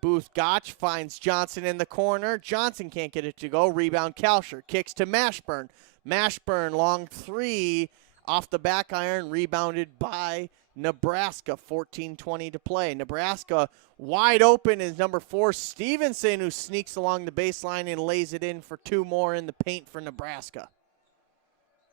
Booth Gotch finds Johnson in the corner. Johnson can't get it to go. Rebound Kalsher. Kicks to Mashburn. Mashburn, long 3 off the back iron, rebounded by Nebraska. 14:20 to play. Nebraska wide open is number 4, Stevenson, who sneaks along the baseline and lays it in for 2 more in the paint for Nebraska.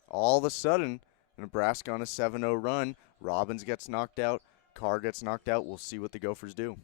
All of a sudden, Nebraska on a 7-0 run. Robbins gets knocked out. Carr gets knocked out. We'll see what the Gophers do.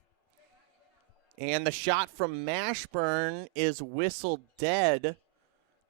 And the shot from Mashburn is whistled dead.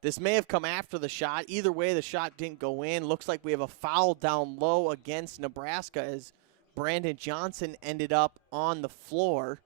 This may have come after the shot. Either way, the shot didn't go in. Looks like we have a foul down low against Nebraska as Brandon Johnson ended up on the floor.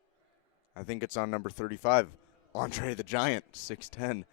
I think it's on number 35, Andre the Giant, 6'10",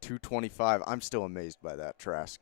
225. I'm still amazed by that, Trask.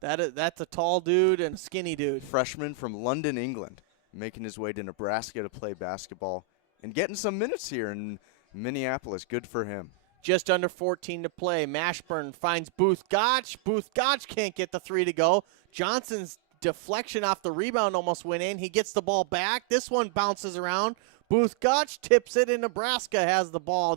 That's a tall dude and a skinny dude. Freshman from London, England, making his way to Nebraska to play basketball and getting some minutes here in Minneapolis. Good for him. Just under 14 to play. Mashburn finds Booth Gotch. Booth Gotch can't get the 3 to go. Johnson's deflection off the rebound almost went in. He gets the ball back. This one bounces around. Booth Gotch tips it, and Nebraska has the ball.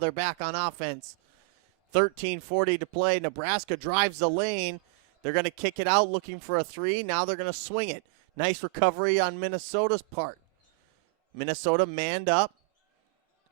They're back on offense. 13:40 to play. Nebraska drives the lane. They're going to kick it out looking for a 3. Now they're going to swing it. Nice recovery on Minnesota's part. Minnesota manned up.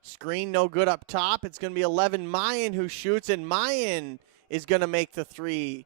Screen no good up top. It's going to be 11 Mayan who shoots, and Mayan is going to make the 3.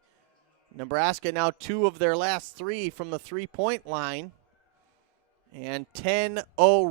Nebraska now 2 of their last 3 from the 3-point line. And 10-0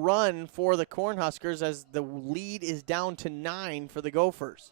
run for the Cornhuskers as the lead is down to 9 for the Gophers.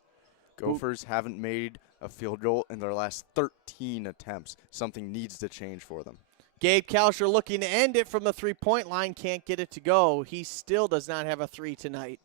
Gophers haven't made a field goal in their last 13 attempts. Something needs to change for them. Gabe Kalsher looking to end it from the 3-point line. Can't get it to go. He still does not have a 3 tonight.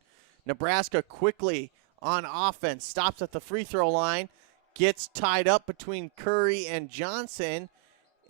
Nebraska quickly on offense. Stops at the free throw line. Gets tied up between Curry and Johnson.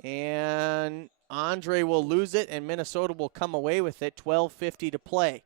And Andre will lose it, and Minnesota will come away with it. 12:50 to play.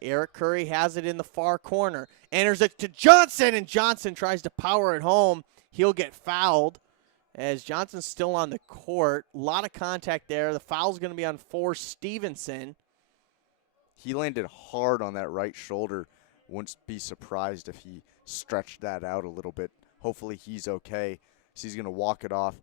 Eric Curry has it in the far corner. Enters it to Johnson, and Johnson tries to power it home. He'll get fouled as Johnson's still on the court. A lot of contact there. The foul's going to be on Stevenson. He landed hard on that right shoulder. Wouldn't be surprised if he stretched that out a little bit. Hopefully he's okay. So he's going to walk it off.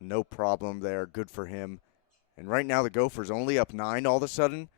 No problem there. Good for him. And right now the Gophers only up 9 all of a sudden.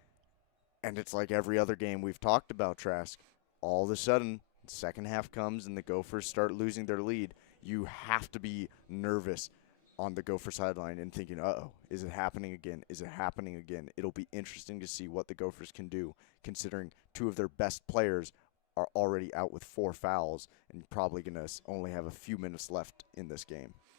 And it's like every other game we've talked about, Trask. All of a sudden, the second half comes and the Gophers start losing their lead. You have to be nervous on the Gopher sideline and thinking, uh-oh, is it happening again? Is it happening again? It'll be interesting to see what the Gophers can do, considering 2 of their best players are already out with 4 fouls and probably going to only have a few minutes left in this game.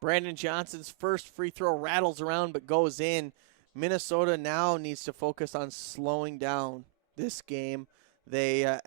Brandon Johnson's first free throw rattles around but goes in. Minnesota now needs to focus on slowing down this game. The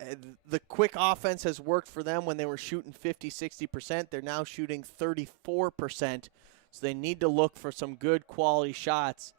quick offense has worked for them when they were shooting 50-60%. They're now shooting 34%. So they need to look for some good quality shots.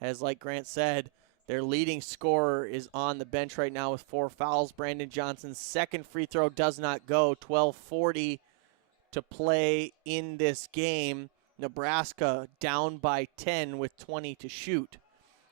As like Grant said, their leading scorer is on the bench right now with 4 fouls. Brandon Johnson's second free throw does not go. 12:40 to play in this game. Nebraska down by 10 with 20 to shoot.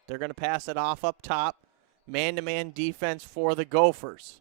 They're going to pass it off up top. Man-to-man defense for the Gophers.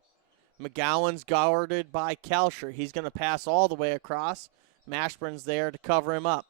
McGowan's guarded by Kalsher. He's going to pass all the way across. Mashburn's there to cover him up.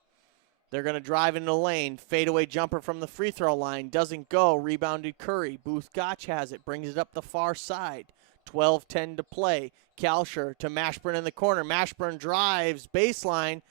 They're going to drive into the lane. Fadeaway jumper from the free throw line. Doesn't go. Rebounded Curry. Booth Gotch has it. Brings it up the far side. 12-10 to play. Kalsher to Mashburn in the corner. Mashburn drives baseline,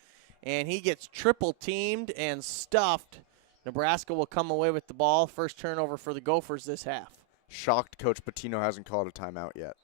and he gets triple teamed and stuffed. Nebraska will come away with the ball. First turnover for the Gophers this half. Shocked Coach Patino hasn't called a timeout yet.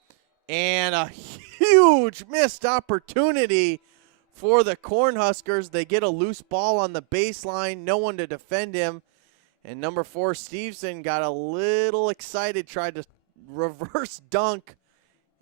And a huge missed opportunity for the Cornhuskers. They get a loose ball on the baseline, no one to defend him. And number 4, Stevenson, got a little excited, tried to reverse dunk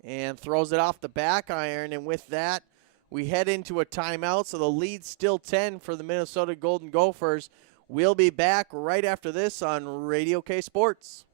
and throws it off the back iron. And with that, we head into a timeout. So the lead's still 10 for the Minnesota Golden Gophers. We'll be back right after this on Radio K Sports.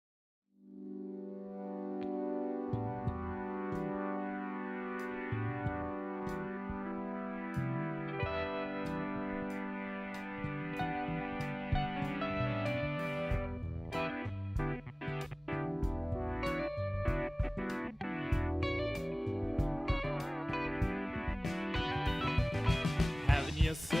Yourself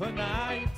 a night.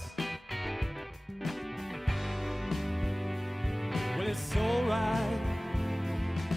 Well, it's alright,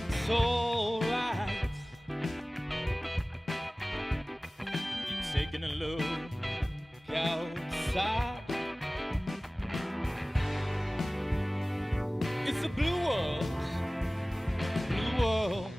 it's alright. You're taking a look outside. It's a blue world, blue world.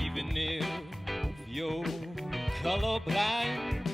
Even if you're colorblind,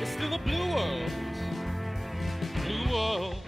it's still a blue world, blue world.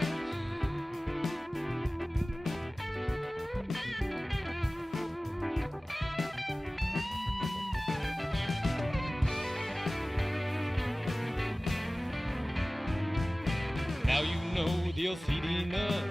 Now you know the city enough.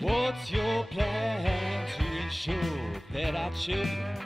What's your plan to ensure that our children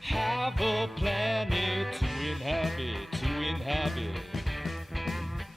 have a planet to inhabit, to inhabit,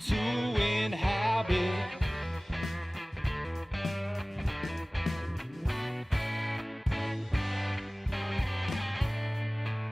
to inhabit?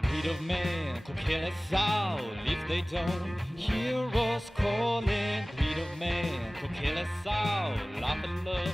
Breed of man could kill us all if they don't hear us calling. Breed of man could kill us all. Love and love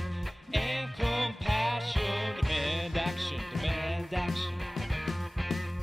and compassion. Demand action, demand action.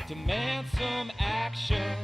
Demand some action.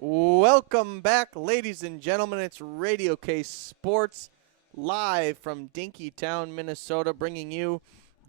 Welcome back, ladies and gentlemen. It's Radio K Sports, live from Dinkytown, Minnesota, bringing you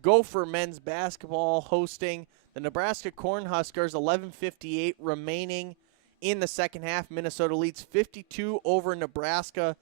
Gopher men's basketball, hosting the Nebraska Cornhuskers. 11:58 remaining in the second half. Minnesota leads 52 over Nebraska.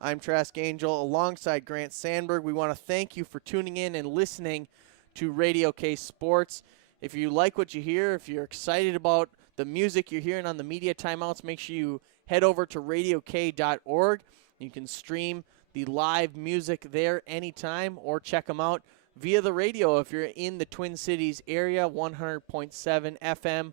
I'm Trask Angel alongside Grant Sandberg. We want to thank you for tuning in and listening to Radio K Sports. If you like what you hear, if you're excited about the music you're hearing on the media timeouts, make sure you head over to radiok.org. You can stream the live music there anytime or check them out via the radio if you're in the Twin Cities area, 100.7 FM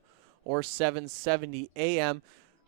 or 770 AM.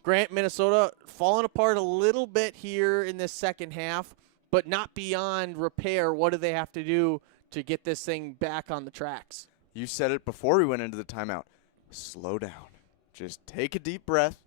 Grant, Minnesota falling apart a little bit here in this second half, but not beyond repair. What do they have to do to get this thing back on the tracks? You said it before we went into the timeout. Slow down. Just take a deep breath,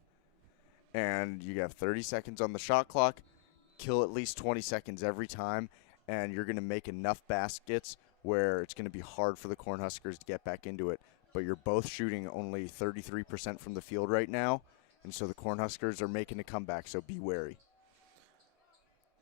and you have 30 seconds on the shot clock. Kill at least 20 seconds every time, and you're going to make enough baskets where it's going to be hard for the Cornhuskers to get back into it. But you're both shooting only 33% from the field right now, and so the Cornhuskers are making a comeback, so be wary.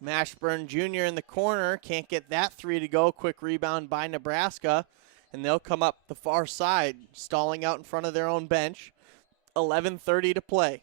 Mashburn Jr. in the corner. Can't get that three to go. Quick rebound by Nebraska, and they'll come up the far side, stalling out in front of their own bench. 11:30 to play.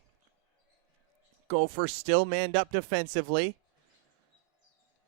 Gophers still manned up defensively.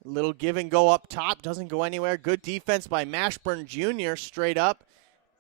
Little give and go up top. Doesn't go anywhere. Good defense by Mashburn Jr. straight up.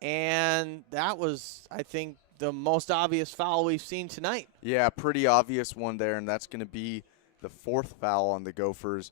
And that was, I think, the most obvious foul we've seen tonight. Yeah, pretty obvious one there, and that's going to be the 4th foul on the Gophers.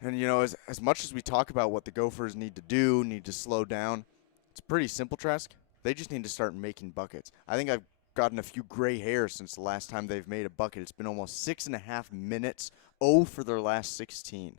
And, you know, as much as we talk about what the Gophers need to do, need to slow down, it's pretty simple, Trask. They just need to start making buckets. I think I've gotten a few gray hairs since the last time they've made a bucket. It's been almost 6.5 minutes, 0 for their last 16.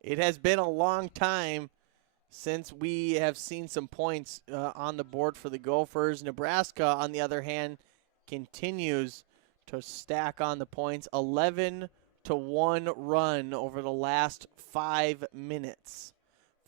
It has been a long time since we have seen some points on the board for the Gophers. Nebraska, on the other hand, continues to stack on the points. 11-1 run over the last 5 minutes.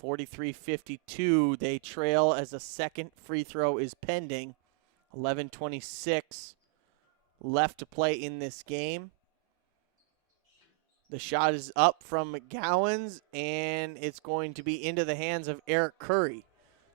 43-52. They trail as a second free throw is pending. 11:26 left to play in this game. The shot is up from McGowan's, and it's going to be into the hands of Eric Curry.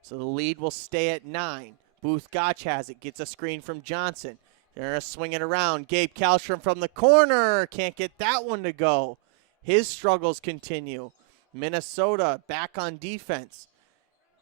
So the lead will stay at 9. Booth Gotch has it, gets a screen from Johnson. They're going to swing it around. Gabe Kalstrom from the corner. Can't get that one to go. His struggles continue. Minnesota back on defense.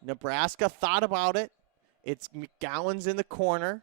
Nebraska thought about it. It's McGowan's in the corner.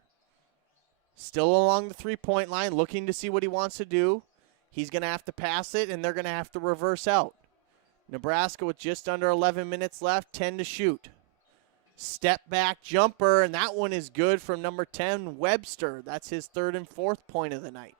Still along the three-point line, looking to see what he wants to do. He's going to have to pass it, and they're going to have to reverse out. Nebraska with just under 11 minutes left, 10 to shoot. Step back jumper, and that one is good from number 10, Webster. That's his 3rd and 4th point of the night.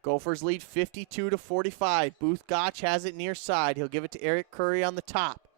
Gophers lead 52-45. Booth Gotch has it near side. He'll give it to Eric Curry on the top.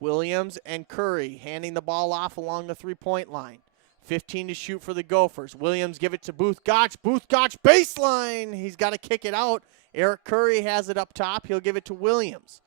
Williams and Curry handing the ball off along the three-point line. 15 to shoot for the Gophers. Williams give it to Booth Gotch. Booth Gotch baseline. He's got to kick it out. Eric Curry has it up top. He'll give it to Williams.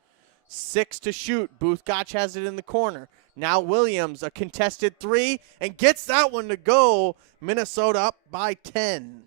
6 to shoot. Booth Gotch has it in the corner. Now Williams, a contested 3, and gets that one to go. Minnesota up by 10.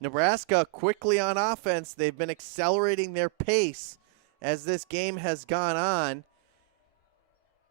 Nebraska quickly on offense. They've been accelerating their pace as this game has gone on.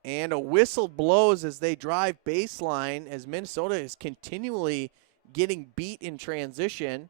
And a whistle blows as they drive baseline as Minnesota is continually getting beat in transition.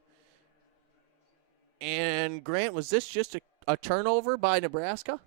And Grant, was this just a turnover by Nebraska?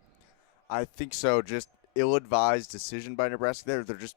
I think so. Just ill-advised decision by Nebraska. They're just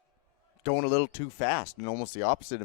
going a little too fast, and almost the opposite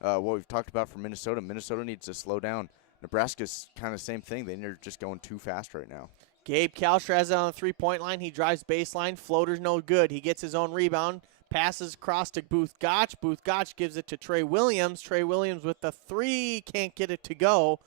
of what we've talked about for Minnesota. Minnesota needs to slow down. Nebraska's kind of the same thing. They're just going too fast right now. Gabe Kalstra has it on the three-point line. He drives baseline. Floater's no good. He gets his own rebound. Passes across to Booth Gotch. Booth Gotch gives it to Trey Williams. Trey Williams with the 3. Can't get it to go.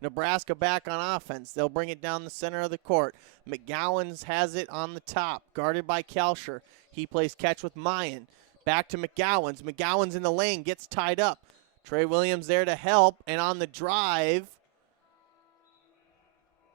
Nebraska back on offense. They'll bring it down the center of the court. McGowan's has it on the top, guarded by Kalsher. He plays catch with Mayan. Back to McGowan's. McGowan's in the lane, gets tied up. Trey Williams there to help, and on the drive,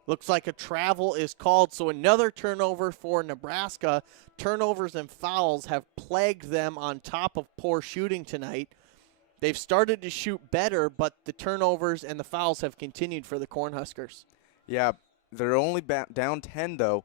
looks like a travel is called, so another turnover for Nebraska. Turnovers and fouls have plagued them on top of poor shooting tonight. They've started to shoot better, but the turnovers and the fouls have continued for the Cornhuskers. Yeah, they're only down 10, though,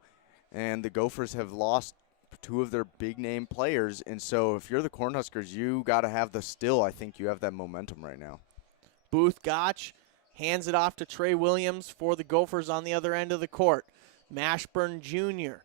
and the Gophers have lost 2 of their big-name players. And so if you're the Cornhuskers, you got to have I think you have that momentum right now. Booth Gotch hands it off to Trey Williams for the Gophers on the other end of the court. Mashburn Jr.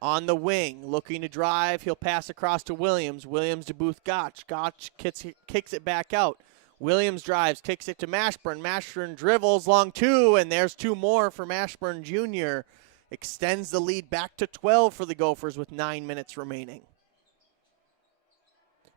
on the wing, looking to drive. He'll pass across to Williams. Williams to Booth Gotch. Gotch kicks it back out. Williams drives, kicks it to Mashburn. Mashburn dribbles, long 2, and there's 2 more for Mashburn Jr. Extends the lead back to 12 for the Gophers with 9 minutes remaining.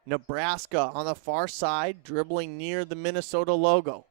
Nebraska on the far side, dribbling near the Minnesota logo.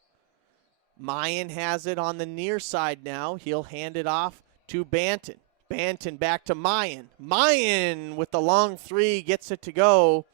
Mayan has it on the near side now. He'll hand it off to Banton. Banton back to Mayan. Mayan with the long 3 gets it to go.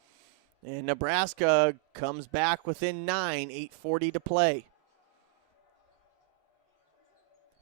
And Nebraska comes back within 9, 8:40 to play.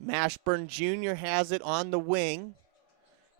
Mashburn Jr. has it on the wing.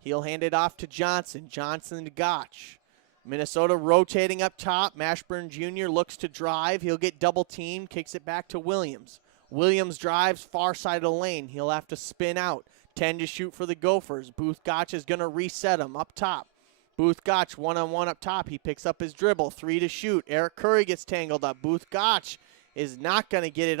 He'll hand it off to Johnson. Johnson to Gotch. Minnesota rotating up top. Mashburn Jr. looks to drive. He'll get double teamed, kicks it back to Williams. Williams drives far side of the lane. He'll have to spin out. 10 to shoot for the Gophers. Booth Gotch is going to reset him up top. Booth Gotch one-on-one up top. He picks up his dribble. 3 to shoot. Eric Curry gets tangled up. Booth Gotch is not going to get it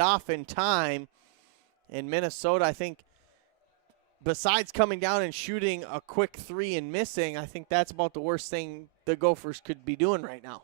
off in time. And Minnesota, I think, besides coming down and shooting a quick three and missing, I think that's about the worst thing the Gophers could be doing right now.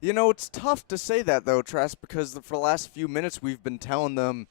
You know, it's tough to say that, though, Tress, because for the last few minutes we've been telling them,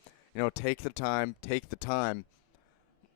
take the time, take the time.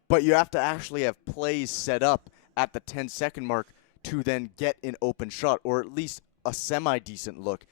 But you have to actually have plays set up at the 10-second mark to then get an open shot, or at least a semi-decent look.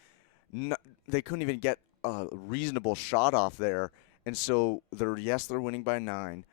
They couldn't even get a reasonable shot off there. And so, they're winning by 9.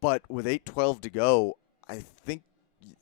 But with 8:12 to go, I think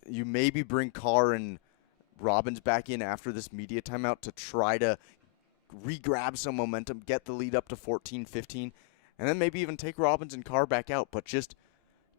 you maybe bring Carr and Robbins back in after this media timeout to try to re-grab some momentum, get the lead up to 14-15, and then maybe even take Robbins and Carr back out, but just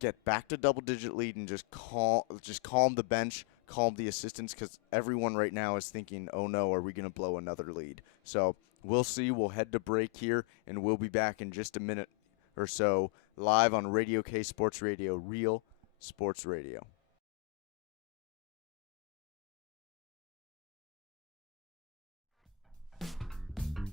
get back to double-digit lead and just calm the bench, calm the assistants, because everyone right now is thinking, oh no, are we going to blow another lead? So we'll see. We'll head to break here, and we'll be back in just a minute or so live on Radio K Sports Radio, Real Sports Radio.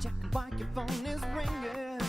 Check why your phone is ringing.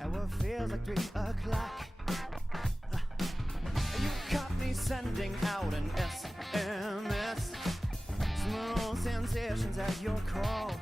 And what feels like 3 o'clock. You caught me sending out an SMS. Small sensations at your call.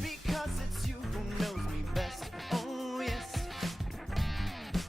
Because it's you who knows me best. Oh yes.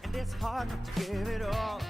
And it's hard not to give it all.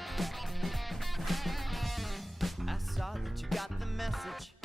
I saw that you got the message.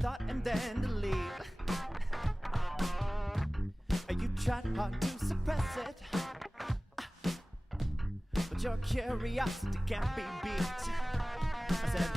Thought and then delete. You tried hard to suppress it, but your curiosity can't be beat. I said,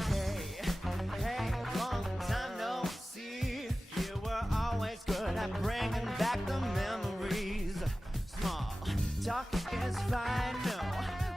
hey, long time no see. You were always good at bringing back the memories. Small talk is fine, no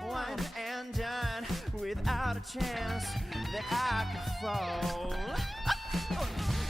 wine and dine without a chance that I could fall.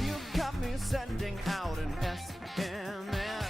You got me sending out an SMS.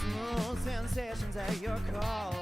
Smooth sensations at your call.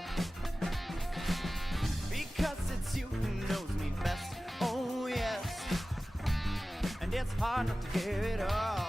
Because it's you who knows me best. Oh yes. And it's hard not to give it all.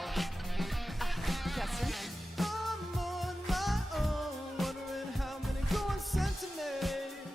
Guessing I'm on my own, wondering how many go unsent to me.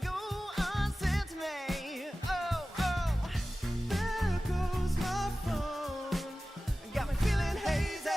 Go unsent to me. Oh, there goes my phone. Got me feeling hazy,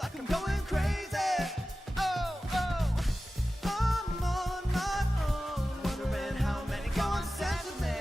like I'm going crazy. Oh, I'm on my own, wondering how many go unsent to me.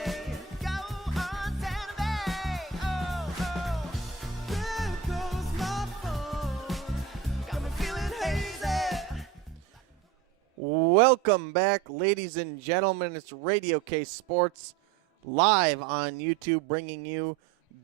Go unsent to me. Oh, there goes my phone. Got me feeling hazy. Welcome back, ladies and gentlemen. It's Radio K Sports live on YouTube, bringing you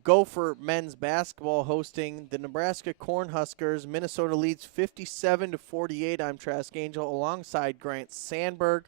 Gopher men's basketball hosting the Nebraska Cornhuskers. Minnesota leads 57-48. I'm Trask Angel alongside Grant Sandberg.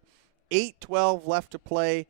8:12 left to play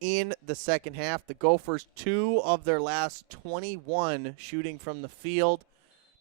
in the second half. The Gophers, 2 of their last 21 shooting from the field.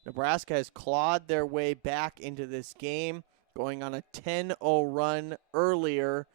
Nebraska has clawed their way back into this game, going on a 10-0 run earlier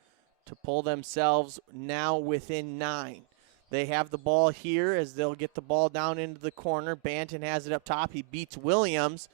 to pull themselves now within 9. They have the ball here as they'll get the ball down into the corner. Banton has it up top. He beats Williams,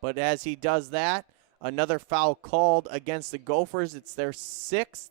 but as he does that, another foul called against the Gophers. It's their 6th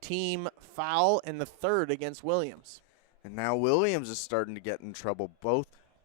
team foul and the 3rd against Williams. And now Williams is starting to get in trouble.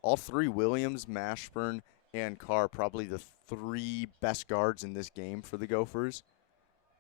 All 3, Williams, Mashburn, and Carr, probably the 3 best guards in this game for the Gophers,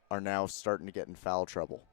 are now starting to get in foul trouble.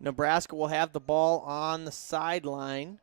Nebraska will have the ball on the sideline.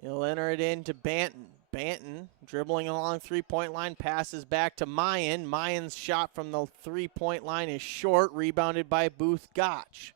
He'll enter it into Banton. Banton dribbling along three-point line, passes back to Mayan. Mayan's shot from the three-point line is short, rebounded by Booth Gotch.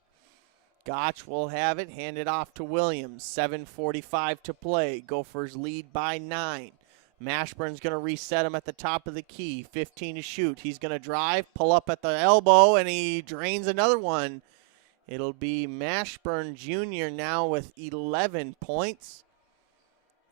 Gotch will have it, handed off to Williams. 7:45 to play. Gophers lead by 9. Mashburn's going to reset him at the top of the key. 15 to shoot. He's going to drive, pull up at the elbow, and he drains another one. It'll be Mashburn Jr. now with 11 points.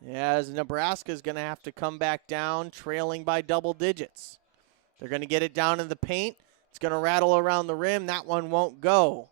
As Nebraska's going to have to come back down, trailing by double digits. They're going to get it down in the paint. It's going to rattle around the rim. That one won't go.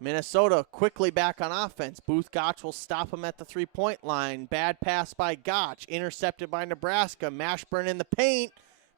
Minnesota quickly back on offense. Booth Gotch will stop him at the three-point line. Bad pass by Gotch. Intercepted by Nebraska. Mashburn in the paint.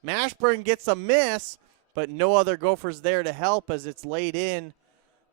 Mashburn gets a miss, but no other Gophers there to help as it's laid in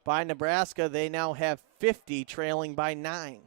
by Nebraska. They now have 50, trailing by 9.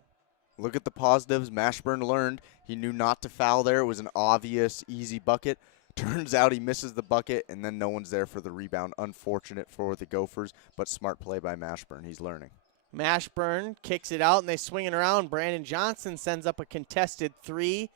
Look at the positives. Mashburn learned. He knew not to foul there. It was an obvious, easy bucket. Turns out he misses the bucket, and then no one's there for the rebound. Unfortunate for the Gophers, but smart play by Mashburn. He's learning. Mashburn kicks it out, and they swing it around. Brandon Johnson sends up a contested 3,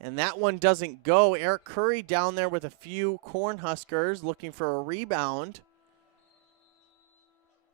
and that one doesn't go. Eric Curry down there with a few Cornhuskers looking for a rebound.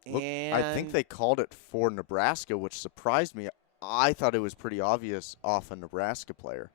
Look, I think they called it for Nebraska, which surprised me. I thought it was pretty obvious off a Nebraska player.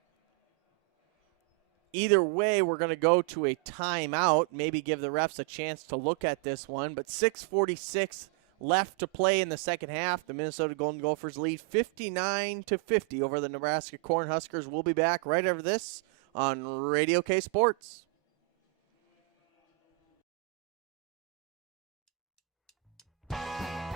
Either way, we're going to go to a timeout, maybe give the refs a chance to look at this one. But 6:46 left to play in the second half. The Minnesota Golden Gophers lead 59-50 over the Nebraska Cornhuskers. We'll be back right after this on Radio K Sports.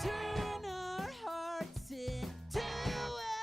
Turn our hearts into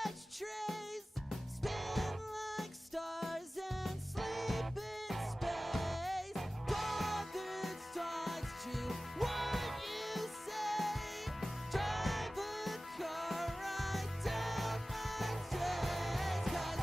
edge trays, spin like stars and sleep in space. Bothered stars to what you say. Drive a car right down my days. 'Cause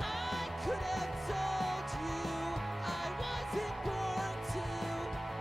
I could have told you I wasn't born to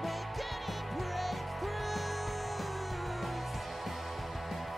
make any breakthroughs.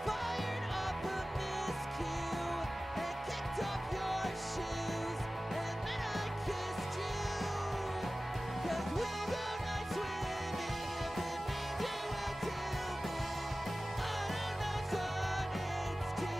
Fired up a miscue and kicked off your shoes, and then I kissed you. 'Cause we'll go night swimming if it means you will do me. I don't know what it's to,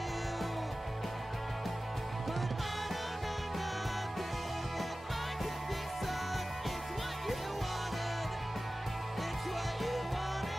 but I don't know nothing. If I could be sun, it's what you wanted. It's what you wanted.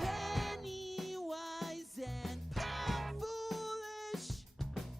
Penny wise and pound foolish,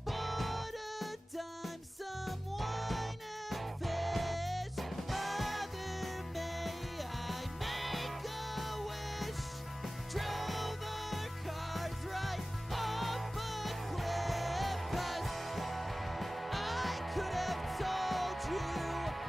bought a dime, some wine and fish. Mother, may I make a wish? Drove our cars right off a cliff. 'Cause I could have told you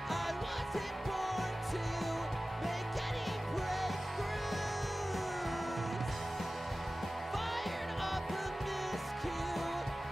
I wasn't born to make any breakthroughs. Fired up a miscue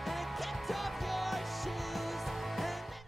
and kicked off your shoes, and then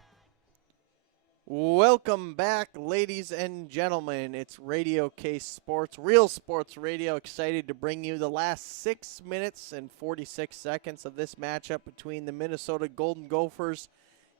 Welcome back, ladies and gentlemen. It's Radio K Sports, Real Sports Radio. Excited to bring you the last 6 minutes and 46 seconds of this matchup between the Minnesota Golden Gophers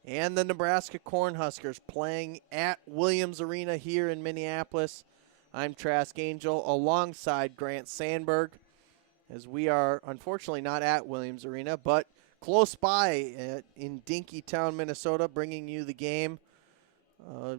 and the Nebraska Cornhuskers playing at Williams Arena here in Minneapolis. I'm Trask Angel alongside Grant Sandberg, as we are unfortunately not at Williams Arena, but close by in Dinkytown, Minnesota, bringing you the game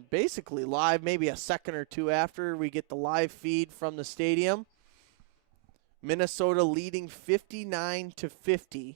basically live, maybe a second or two after we get the live feed from the stadium. Minnesota leading 59-50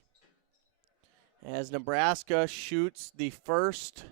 as Nebraska shoots the first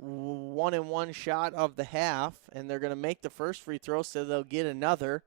1-and-1 shot of the half, and they're going to make the first free throw, so they'll get another.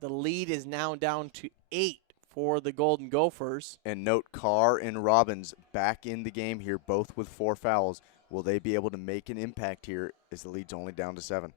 The lead is now down to 8 for the Golden Gophers. And note, Carr and Robbins back in the game here, both with 4 fouls. Will they be able to make an impact here as the lead's only down to 7?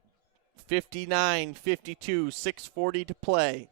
59-52, 6:40 to play.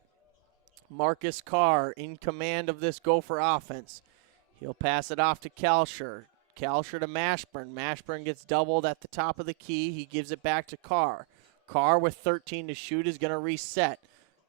Marcus Carr in command of this Gopher offense. He'll pass it off to Kalsher. Kalsher to Mashburn. Mashburn gets doubled at the top of the key. He gives it back to Carr. Carr with 13 to shoot is going to reset.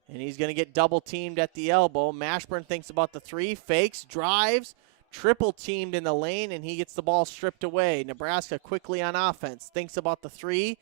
And he's going to get double teamed at the elbow. Mashburn thinks about the 3, fakes, drives, triple teamed in the lane, and he gets the ball stripped away. Nebraska quickly on offense. Thinks about the 3,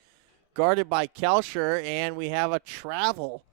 guarded by Kalsher, and we have a travel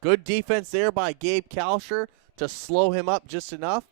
Good defense there by Gabe Kalsher to slow him up just enough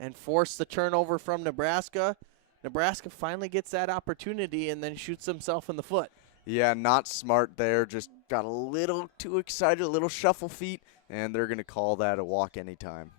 and force the turnover from Nebraska. Nebraska finally gets that opportunity and then shoots himself in the foot. Yeah, not smart there. Just got a little too excited, a little shuffle feet, and they're going to call that a walk anytime.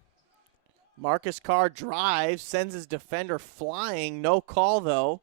Marcus Carr drives, sends his defender flying. No call, though,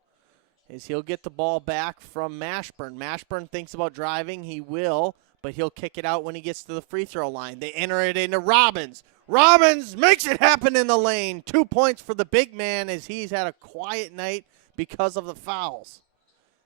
as he'll get the ball back from Mashburn. Mashburn thinks about driving. He will, but he'll kick it out when he gets to the free throw line. They enter it into Robbins. Robbins makes it happen in the lane. 2 points for the big man as he's had a quiet night because of the fouls.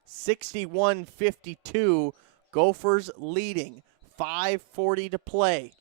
61-52, Gophers leading. 5:40 to play.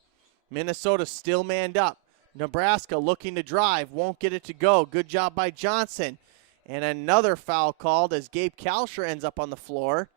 Minnesota still manned up. Nebraska looking to drive, won't get it to go. Good job by Johnson. And another foul called as Gabe Kalsher ends up on the floor.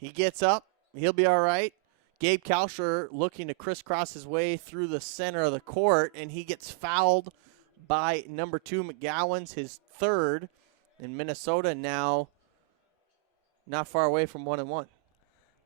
He gets up. He'll be all right. Gabe Kalsher looking to crisscross his way through the center of the court, and he gets fouled by number 2, McGowan's, his third. And Minnesota now not far away from 1-1.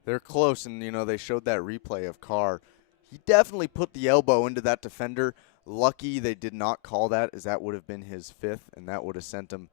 They're close, and, they showed that replay of Carr. He definitely put the elbow into that defender. Lucky they did not call that, as that would have been his 5th, and that would have sent him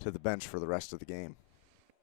to the bench for the rest of the game.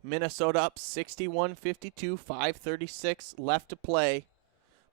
Minnesota up 61-52, 5:36 left to play.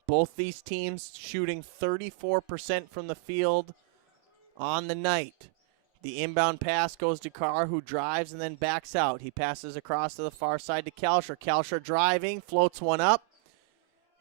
Both these teams shooting 34% from the field on the night. The inbound pass goes to Carr, who drives and then backs out. He passes across to the far side to Kalsher. Kalsher driving, floats one up.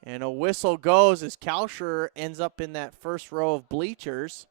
And a whistle goes as Kalsher ends up in that first row of bleachers.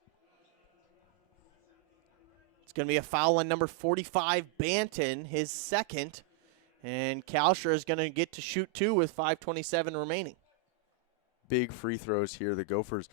It's going to be a foul on number 45, Banton, his second. And Kalsher is going to get to shoot 2 with 5:27 remaining. Big free throws here. The Gophers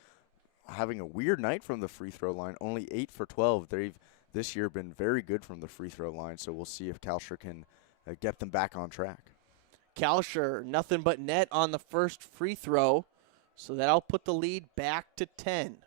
having a weird night from the free throw line. Only 8 for 12. They've this year been very good from the free throw line, so we'll see if Kalsher can get them back on track. Kalsher, nothing but net on the first free throw, so that'll put the lead back to 10.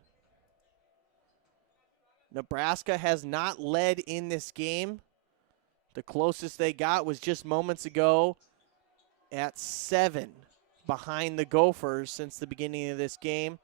Nebraska has not led in this game. The closest they got was just moments ago at 7 behind the Gophers since the beginning of this game.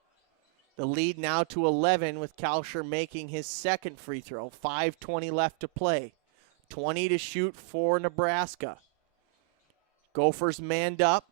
The lead now to 11 with Kalsher making his second free throw. 5:20 left to play. 20 to shoot for Nebraska. Gophers manned up.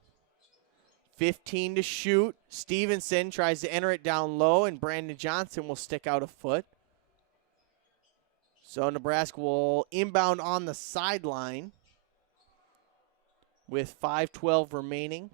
15 to shoot. Stevenson tries to enter it down low, and Brandon Johnson will stick out a foot. So Nebraska will inbound on the sideline with 5:12 remaining.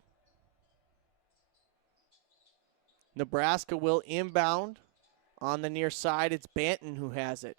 Nebraska will inbound on the near side. It's Banton who has it.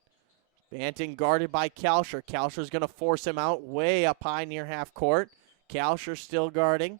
Banton guarded by Kalsher. Kalsher's going to force him out way up high near half court. Kalsher still guarding.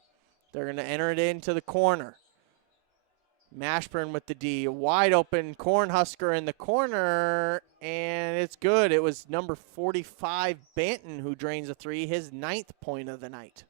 They're going to enter it into the corner. Mashburn with the D. Wide open Cornhusker in the corner, and it's good. It was number 45, Banton, who drains a 3, his 9th point of the night.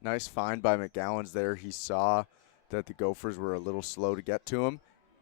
Nice find by McGowan's there. He saw that the Gophers were a little slow to get to him,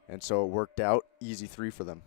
and so it worked out. Easy 3 for them.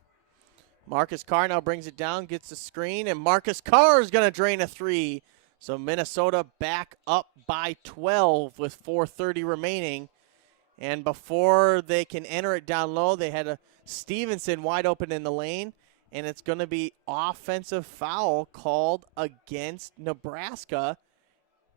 Marcus Carr now brings it down, gets the screen, and Marcus Carr is going to drain a 3. So Minnesota back up by 12 with 4:30 remaining. And before they can enter it down low, they had a Stevenson wide open in the lane, and it's going to be offensive foul called against Nebraska.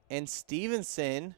And Stevenson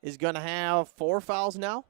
is going to have 4 fouls now.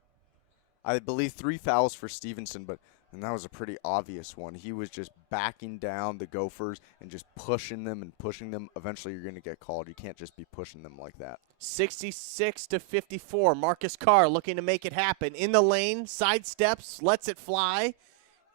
I believe 3 fouls for Stevenson, and that was a pretty obvious one. He was just backing down the Gophers and just pushing them and pushing them. Eventually you're going to get called. You can't just be pushing them like that. 66-54. Marcus Carr looking to make it happen. In the lane, sidesteps, lets it fly,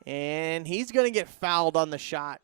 and he's going to get fouled on the shot.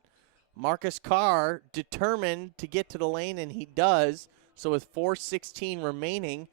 Marcus Carr determined to get to the lane, and he does. So with 4:16 remaining,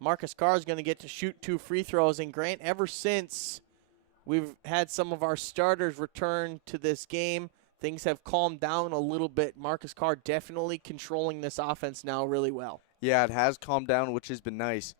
Marcus Carr is going to get to shoot 2 free throws. And Grant, ever since we've had some of our starters return to this game, things have calmed down a little bit. Marcus Carr definitely controlling this offense now really well. Yeah, it has calmed down, which has been nice.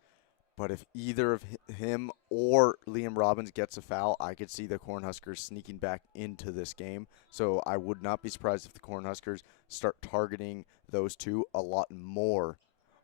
But if either of him or Liam Robbins gets a foul, I could see the Cornhuskers sneaking back into this game. So I would not be surprised if the Cornhuskers start targeting those two a lot more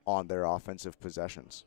on their offensive possessions.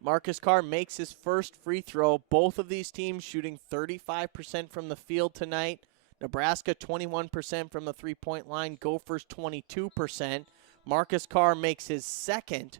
Marcus Carr makes his first free throw. Both of these teams shooting 35% from the field tonight. Nebraska 21% from the three-point line. Gophers 22%. Marcus Carr makes his second.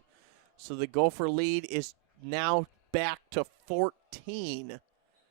So the Gopher lead is now back to 14.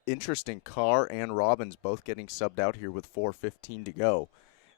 Interesting, Carr and Robbins both getting subbed out here with 4:15 to go.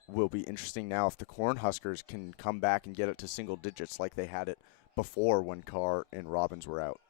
Will be interesting now if the Cornhuskers can come back and get it to single digits like they had it before when Carr and Robbins were out.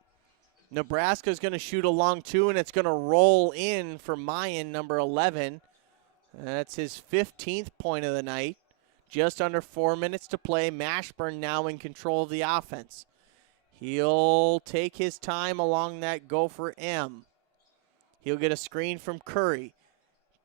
Nebraska is going to shoot a long two, and it's going to roll in for Mayan, number 11. That's his 15th point of the night. Just under 4 minutes to play. Mashburn now in control of the offense. He'll take his time along that Gopher M. He'll get a screen from Curry.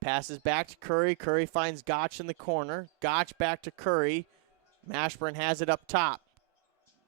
Passes back to Curry. Curry finds Gotch in the corner. Gotch back to Curry. Mashburn has it up top.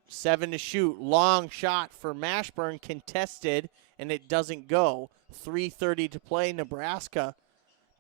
7 to shoot. Long shot for Mashburn. Contested, and it doesn't go. 3:30 to play. Nebraska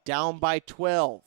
down by 12.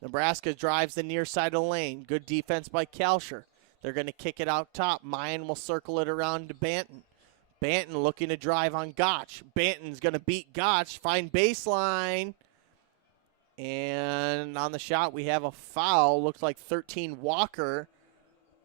Nebraska drives the near side of the lane. Good defense by Kalsher. They're going to kick it out top. Mayan will circle it around to Banton. Banton looking to drive on Gotch. Banton's going to beat Gotch. Find baseline. And on the shot, we have a foul. Looks like 13 Walker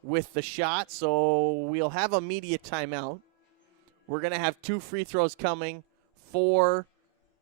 with the shot. So we'll have a media timeout. We're going to have 2 free throws coming for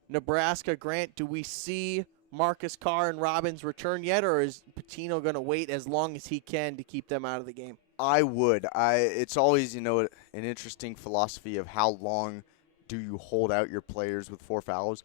Nebraska. Grant, do we see Marcus Carr and Robbins return yet, or is Patino going to wait as long as he can to keep them out of the game? I would. It's always, an interesting philosophy of how long do you hold out your players with 4 fouls.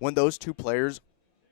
When those 2 players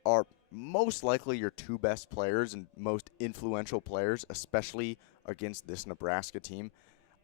are most likely your 2 best players and most influential players, especially against this Nebraska team,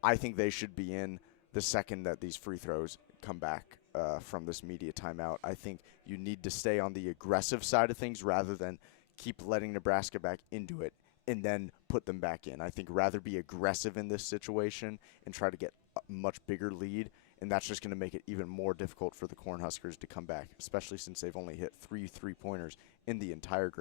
I think they should be in the second that these free throws come back from this media timeout. I think you need to stay on the aggressive side of things rather than keep letting Nebraska back into it and then put them back in. I think rather be aggressive in this situation and try to get a much bigger lead, and that's just going to make it even more difficult for the Cornhuskers to come back, especially since they've only hit 3 3-pointers in the entire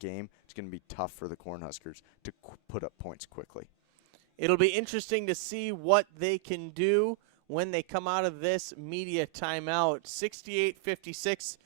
game. It's going to be tough for the Cornhuskers to put up points quickly. It'll be interesting to see what they can do when they come out of this media timeout. 68-56.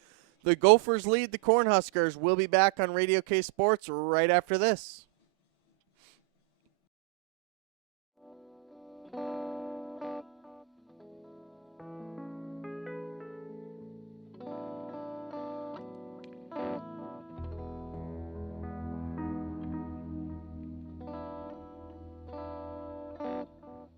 The Gophers lead the Cornhuskers. We'll be back on Radio K Sports right after this.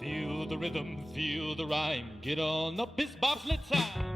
Feel the rhythm, feel the rhyme. Get on up, it's bobsled time.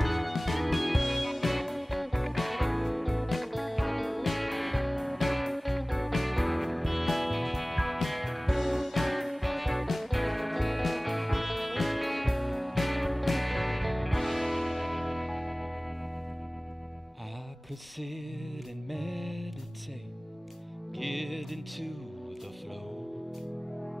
Could sit and meditate, get into the flow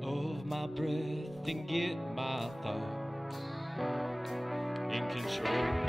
of my breath and get my thoughts in control.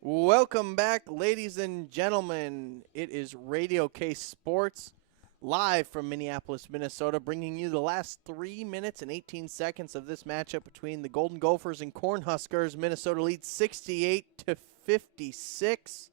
Welcome back, ladies and gentlemen. It is Radio K Sports, live from Minneapolis, Minnesota, bringing you the last 3 minutes and 18 seconds of this matchup between the Golden Gophers and Cornhuskers. Minnesota leads 68-56.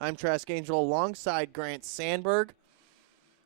I'm Trask Angel alongside Grant Sandberg.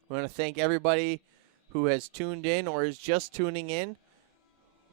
We want to thank everybody who has tuned in or is just tuning in.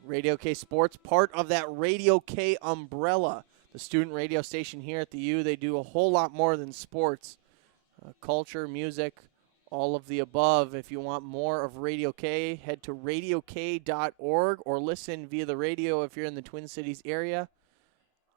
Radio K Sports, part of that Radio K umbrella. the student radio station here at the U. They do a whole lot more than sports. Culture, music, all of the above. If you want more of Radio K, head to radiok.org or listen via the radio if you're in the Twin Cities area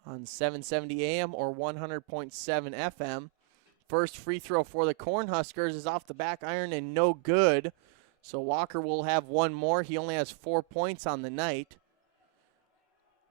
on 770 AM or 100.7 FM. First free throw for the Cornhuskers is off the back iron and no good. So Walker will have one more. He only has 4 points on the night.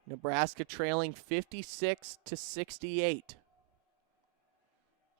Nebraska trailing 56-68.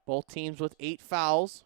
Both teams with 8 fouls.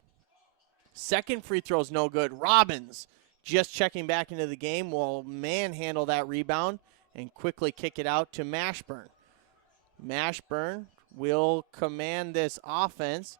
Second free throw is no good. Robbins just checking back into the game will manhandle that rebound and quickly kick it out to Mashburn. Mashburn will command this offense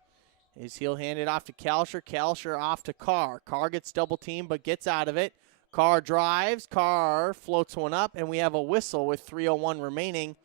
as he'll hand it off to Kalsher. Kalsher off to Carr. Carr gets double teamed but gets out of it. Carr drives. Carr floats one up, and we have a whistle with 3:01 remaining.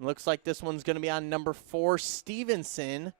Looks like this one's going to be on number 4, Stevenson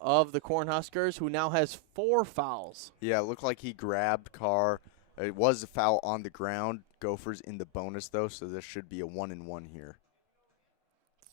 of the Cornhuskers, who now has 4 fouls. Yeah, it looked like he grabbed Carr. It was a foul on the ground. Gophers in the bonus, though, so this should be a 1-and-1 here.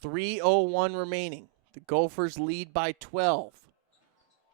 3:01 remaining. The Gophers lead by 12.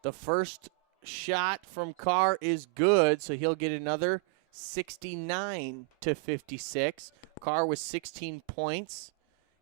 The first shot from Carr is good, so he'll get another 69-56. Carr with 16 points.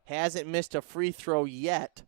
Hasn't missed a free throw yet.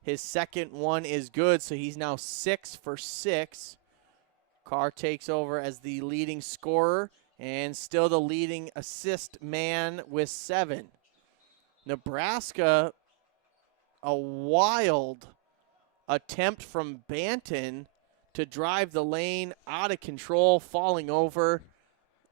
His second one is good, so he's now 6 for 6. Carr takes over as the leading scorer and still the leading assist man with 7. Nebraska, a wild attempt from Banton to drive the lane out of control, falling over.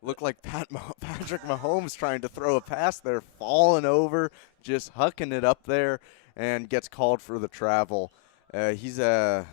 Looked like Patrick Mahomes trying to throw a pass there, falling over, just hucking it up there, and gets called for the travel. Banton's a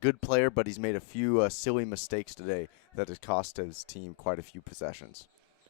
good player, but he's made a few silly mistakes today that has cost his team quite a few possessions.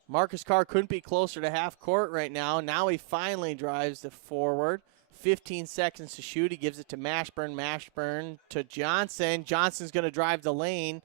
Marcus Carr couldn't be closer to half court right now. Now he finally drives it forward. 15 seconds to shoot. He gives it to Mashburn. Mashburn to Johnson. Johnson's going to drive the lane.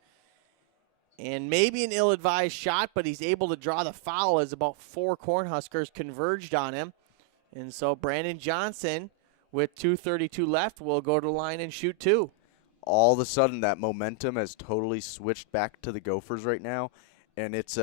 And maybe an ill-advised shot, but he's able to draw the foul as about 4 Cornhuskers converged on him. And so Brandon Johnson, with 2:32 left, will go to the line and shoot 2. All of a sudden, that momentum has totally switched back to the Gophers right now, and it's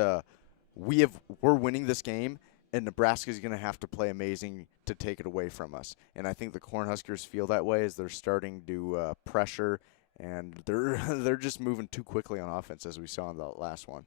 we're winning this game, and Nebraska's going to have to play amazing to take it away from us. And I think the Cornhuskers feel that way as they're starting to pressure, and they're just moving too quickly on offense, as we saw in the last one.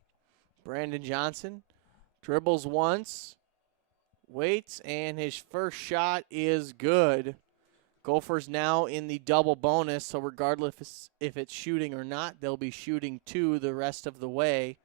Brandon Johnson dribbles once, waits, and his first shot is good. Gophers now in the double bonus, so regardless if it's shooting or not, they'll be shooting 2 the rest of the way.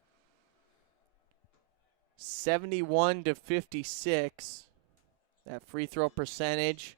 71-56. That free throw percentage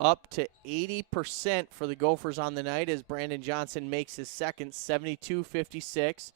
up to 80% for the Gophers on the night as Brandon Johnson makes his second, 72-56.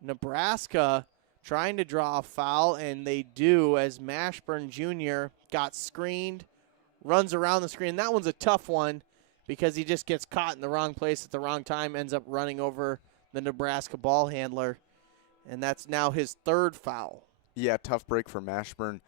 Nebraska trying to draw a foul, and they do as Mashburn Jr. got screened, runs around the screen. That one's a tough one because he just gets caught in the wrong place at the wrong time, ends up running over the Nebraska ball handler, and that's now his 3rd foul. Yeah, tough break for Mashburn.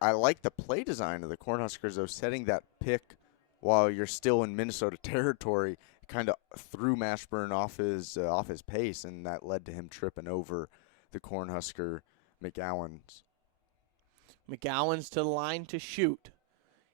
I like the play design of the Cornhuskers, though, setting that pick while you're still in Minnesota territory kind of threw Mashburn off his pace, and that led to him tripping over the Cornhusker McGowan's. McGowan's to the line to shoot.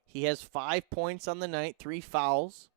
He has 5 points on the night, 3 fouls.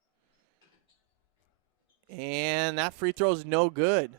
And that free throw is no good.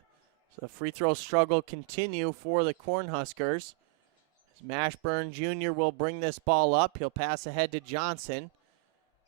So the free throw struggle continue for the Cornhuskers. Mashburn Jr. will bring this ball up. He'll pass ahead to Johnson.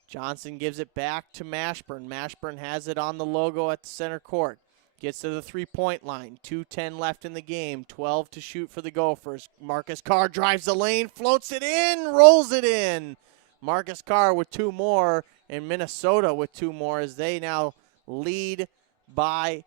Johnson gives it back to Mashburn. Mashburn has it on the logo at the center court. Gets to the three-point line. 2:10 left in the game. 12 to shoot for the Gophers. Marcus Carr drives the lane, floats it in, rolls it in. Marcus Carr with 2 more, and Minnesota with 2 more as they now lead by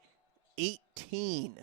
18.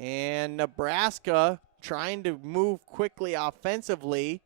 And Nebraska, trying to move quickly offensively,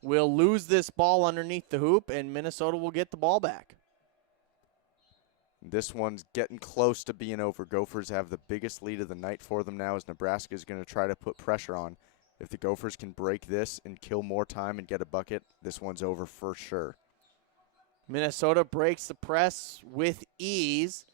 will lose this ball underneath the hoop, and Minnesota will get the ball back. This one's getting close to being over. Gophers have the biggest lead of the night for them now as Nebraska is going to try to put pressure on. If the Gophers can break this and kill more time and get a bucket, this one's over for sure. Minnesota breaks the press with ease.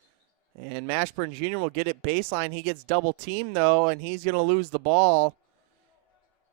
And Mashburn Jr. will get it baseline. He gets double teamed, though, and he's going to lose the ball.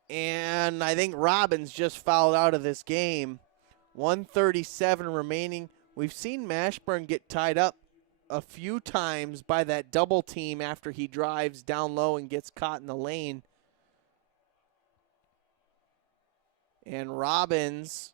And I think Robbins just fouled out of this game. 1:37 remaining. We've seen Mashburn get tied up a few times by that double team after he drives down low and gets caught in the lane. And Robbins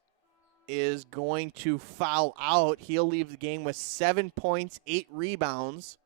is going to foul out. He'll leave the game with 7 points, 8 rebounds.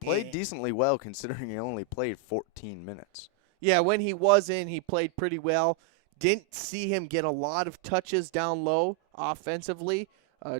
Played decently well considering he only played 14 minutes. Yeah, when he was in, he played pretty well. Didn't see him get a lot of touches down low offensively.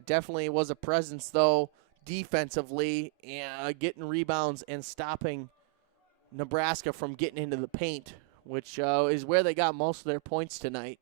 Definitely was a presence, though, defensively, getting rebounds and stopping Nebraska from getting into the paint, which is where they got most of their points tonight.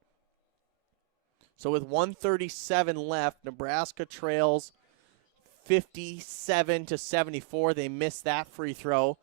So with 1:37 left, Nebraska trails 57-74. They missed that free throw.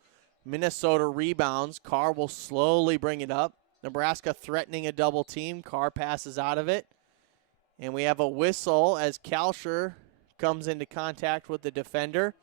Minnesota rebounds. Carr will slowly bring it up. Nebraska threatening a double team. Carr passes out of it. And we have a whistle as Kalsher comes into contact with the defender.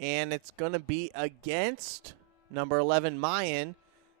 And it's going to be against number 11, Mayan.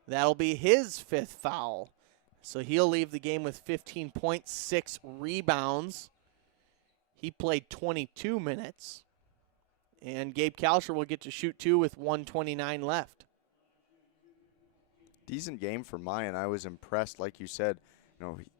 That'll be his 5th foul. So he'll leave the game with 15.6 rebounds. He played 22 minutes. And Gabe Kalsher will get to shoot 2 with 1:29 left. Decent game for Mayan. I was impressed, like you said.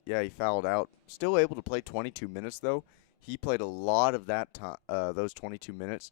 He fouled out. Still able to play 22 minutes, though. He played a lot of that time, those 22 minutes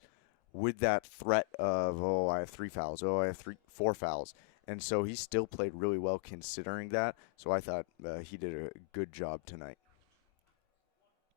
with that threat of, I have 3 fouls. I have 4 fouls. And so he still played really well considering that. So I thought he did a good job tonight.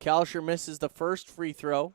Kalsher misses the first free throw.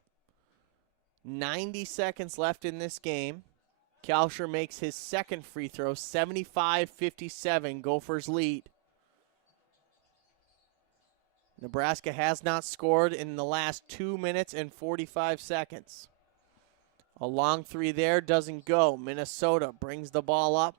90 seconds left in this game. Kalsher makes his second free throw. 75-57, Gophers lead. Nebraska has not scored in the last 2 minutes and 45 seconds. A long three there doesn't go. Minnesota brings the ball up.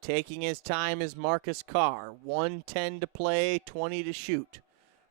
Taking his time is Marcus Carr. 1:10 to play, 20 to shoot.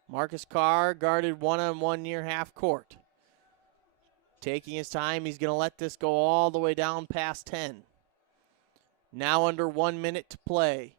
Marcus Carr guarded one-on-one near half court. Taking his time, he's going to let this go all the way down past 10. Now under 1 minute to play.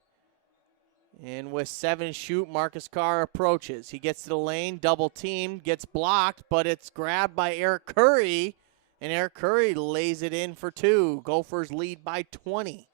And with 7 to shoot, Marcus Carr approaches. He gets to the lane, double teamed, gets blocked, but it's grabbed by Eric Curry. And Eric Curry lays it in for 2. Gophers lead by 20.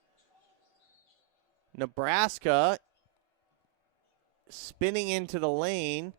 Nebraska spinning into the lane,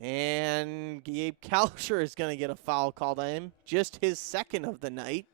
and Gabe Kalsher is going to get a foul called on him. Just his second of the night.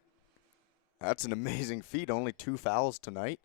That's an amazing feat. Only 2 fouls tonight.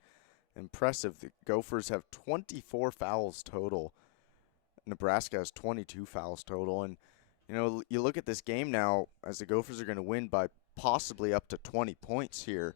Impressive. The Gophers have 24 fouls total. Nebraska has 22 fouls total. And, you look at this game now as the Gophers are going to win by possibly up to 20 points here.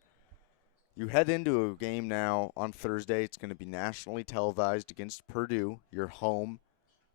You head into a game now on Thursday. It's going to be nationally televised against Purdue. You're home.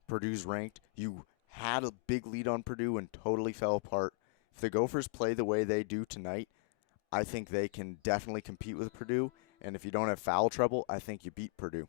Purdue's ranked. You had a big lead on Purdue and totally fell apart. If the Gophers play the way they do tonight, I think they can definitely compete with Purdue. And if you don't have foul trouble, I think you beat Purdue.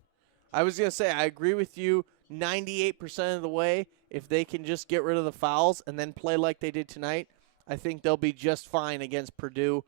I was going to say, I agree with you 98% of the way. If they can just get rid of the fouls and then play like they did tonight, I think they'll be just fine against Purdue,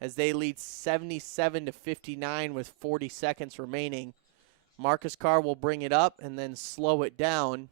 as they lead 77-59 with 40 seconds remaining. Marcus Carr will bring it up and then slow it down,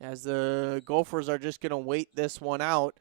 as the Gophers are just going to wait this one out.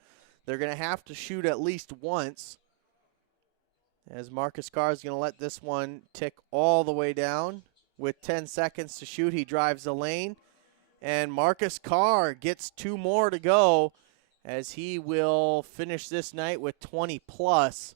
They're going to have to shoot at least once, as Marcus Carr is going to let this one tick all the way down. With 10 seconds to shoot, he drives the lane, and Marcus Carr gets 2 more to go, as he will finish this night with 20-plus.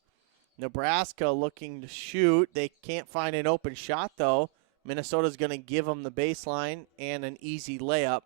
Nebraska looking to shoot. They can't find an open shot, though. Minnesota's going to give them the baseline and an easy layup.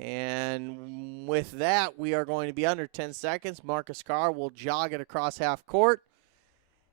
And with that, we are going to be under 10 seconds. Marcus Carr will jog it across half court.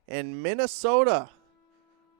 And Minnesota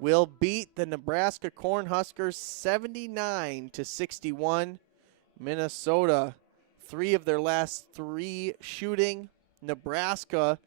will beat the Nebraska Cornhuskers 79-61. Minnesota, 3 of their last 3 shooting. Nebraska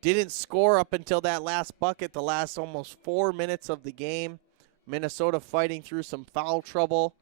didn't score up until that last bucket, the last almost 4 minutes of the game. Minnesota fighting through some foul trouble,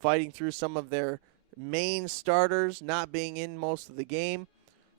fighting through some of their main starters not being in most of the game.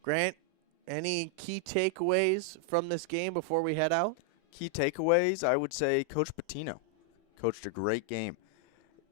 Grant, any key takeaways from this game before we head out? Key takeaways, I would say Coach Patino coached a great game.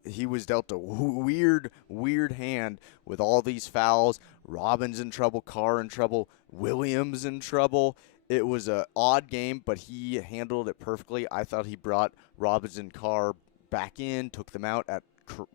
He was dealt a weird hand with all these fouls. Robbins in trouble, Carr in trouble, Williams in trouble. It was an odd game, but he handled it perfectly. I thought he brought Robbins and Carr back in, took them out at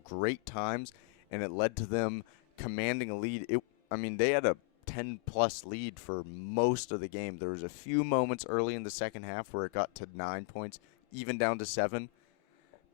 great times, and it led to them commanding a lead. They had a 10-plus lead for most of the game. There was a few moments early in the second half where it got to 9 points, even down to 7.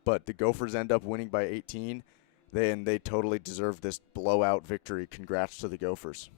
But the Gophers end up winning by 18. They totally deserve this blowout victory. Congrats to the Gophers.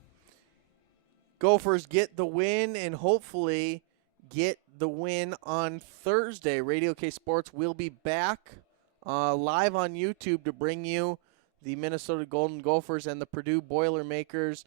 Gophers get the win and hopefully get the win on Thursday. Radio K Sports will be back live on YouTube to bring you the Minnesota Golden Gophers and the Purdue Boilermakers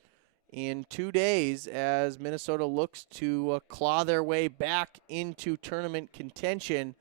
in 2 days as Minnesota looks to claw their way back into tournament contention.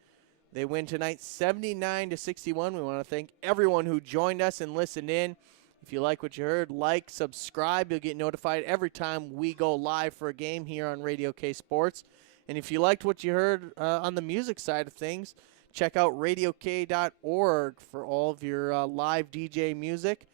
They win tonight 79-61. We want to thank everyone who joined us and listened in. If you like what you heard, like, subscribe. You'll get notified every time we go live for a game here on Radio K Sports. And if you liked what you heard on the music side of things, check out radiok.org for all of your live DJ music.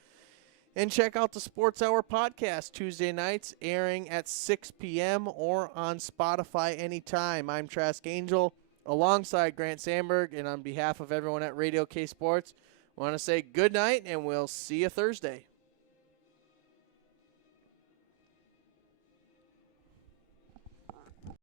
And check out the Sports Hour podcast Tuesday nights, airing at 6 p.m. or on Spotify anytime. I'm Trask Angel, alongside Grant Sandberg, and on behalf of everyone at Radio K Sports, I want to say good night, and we'll see you Thursday.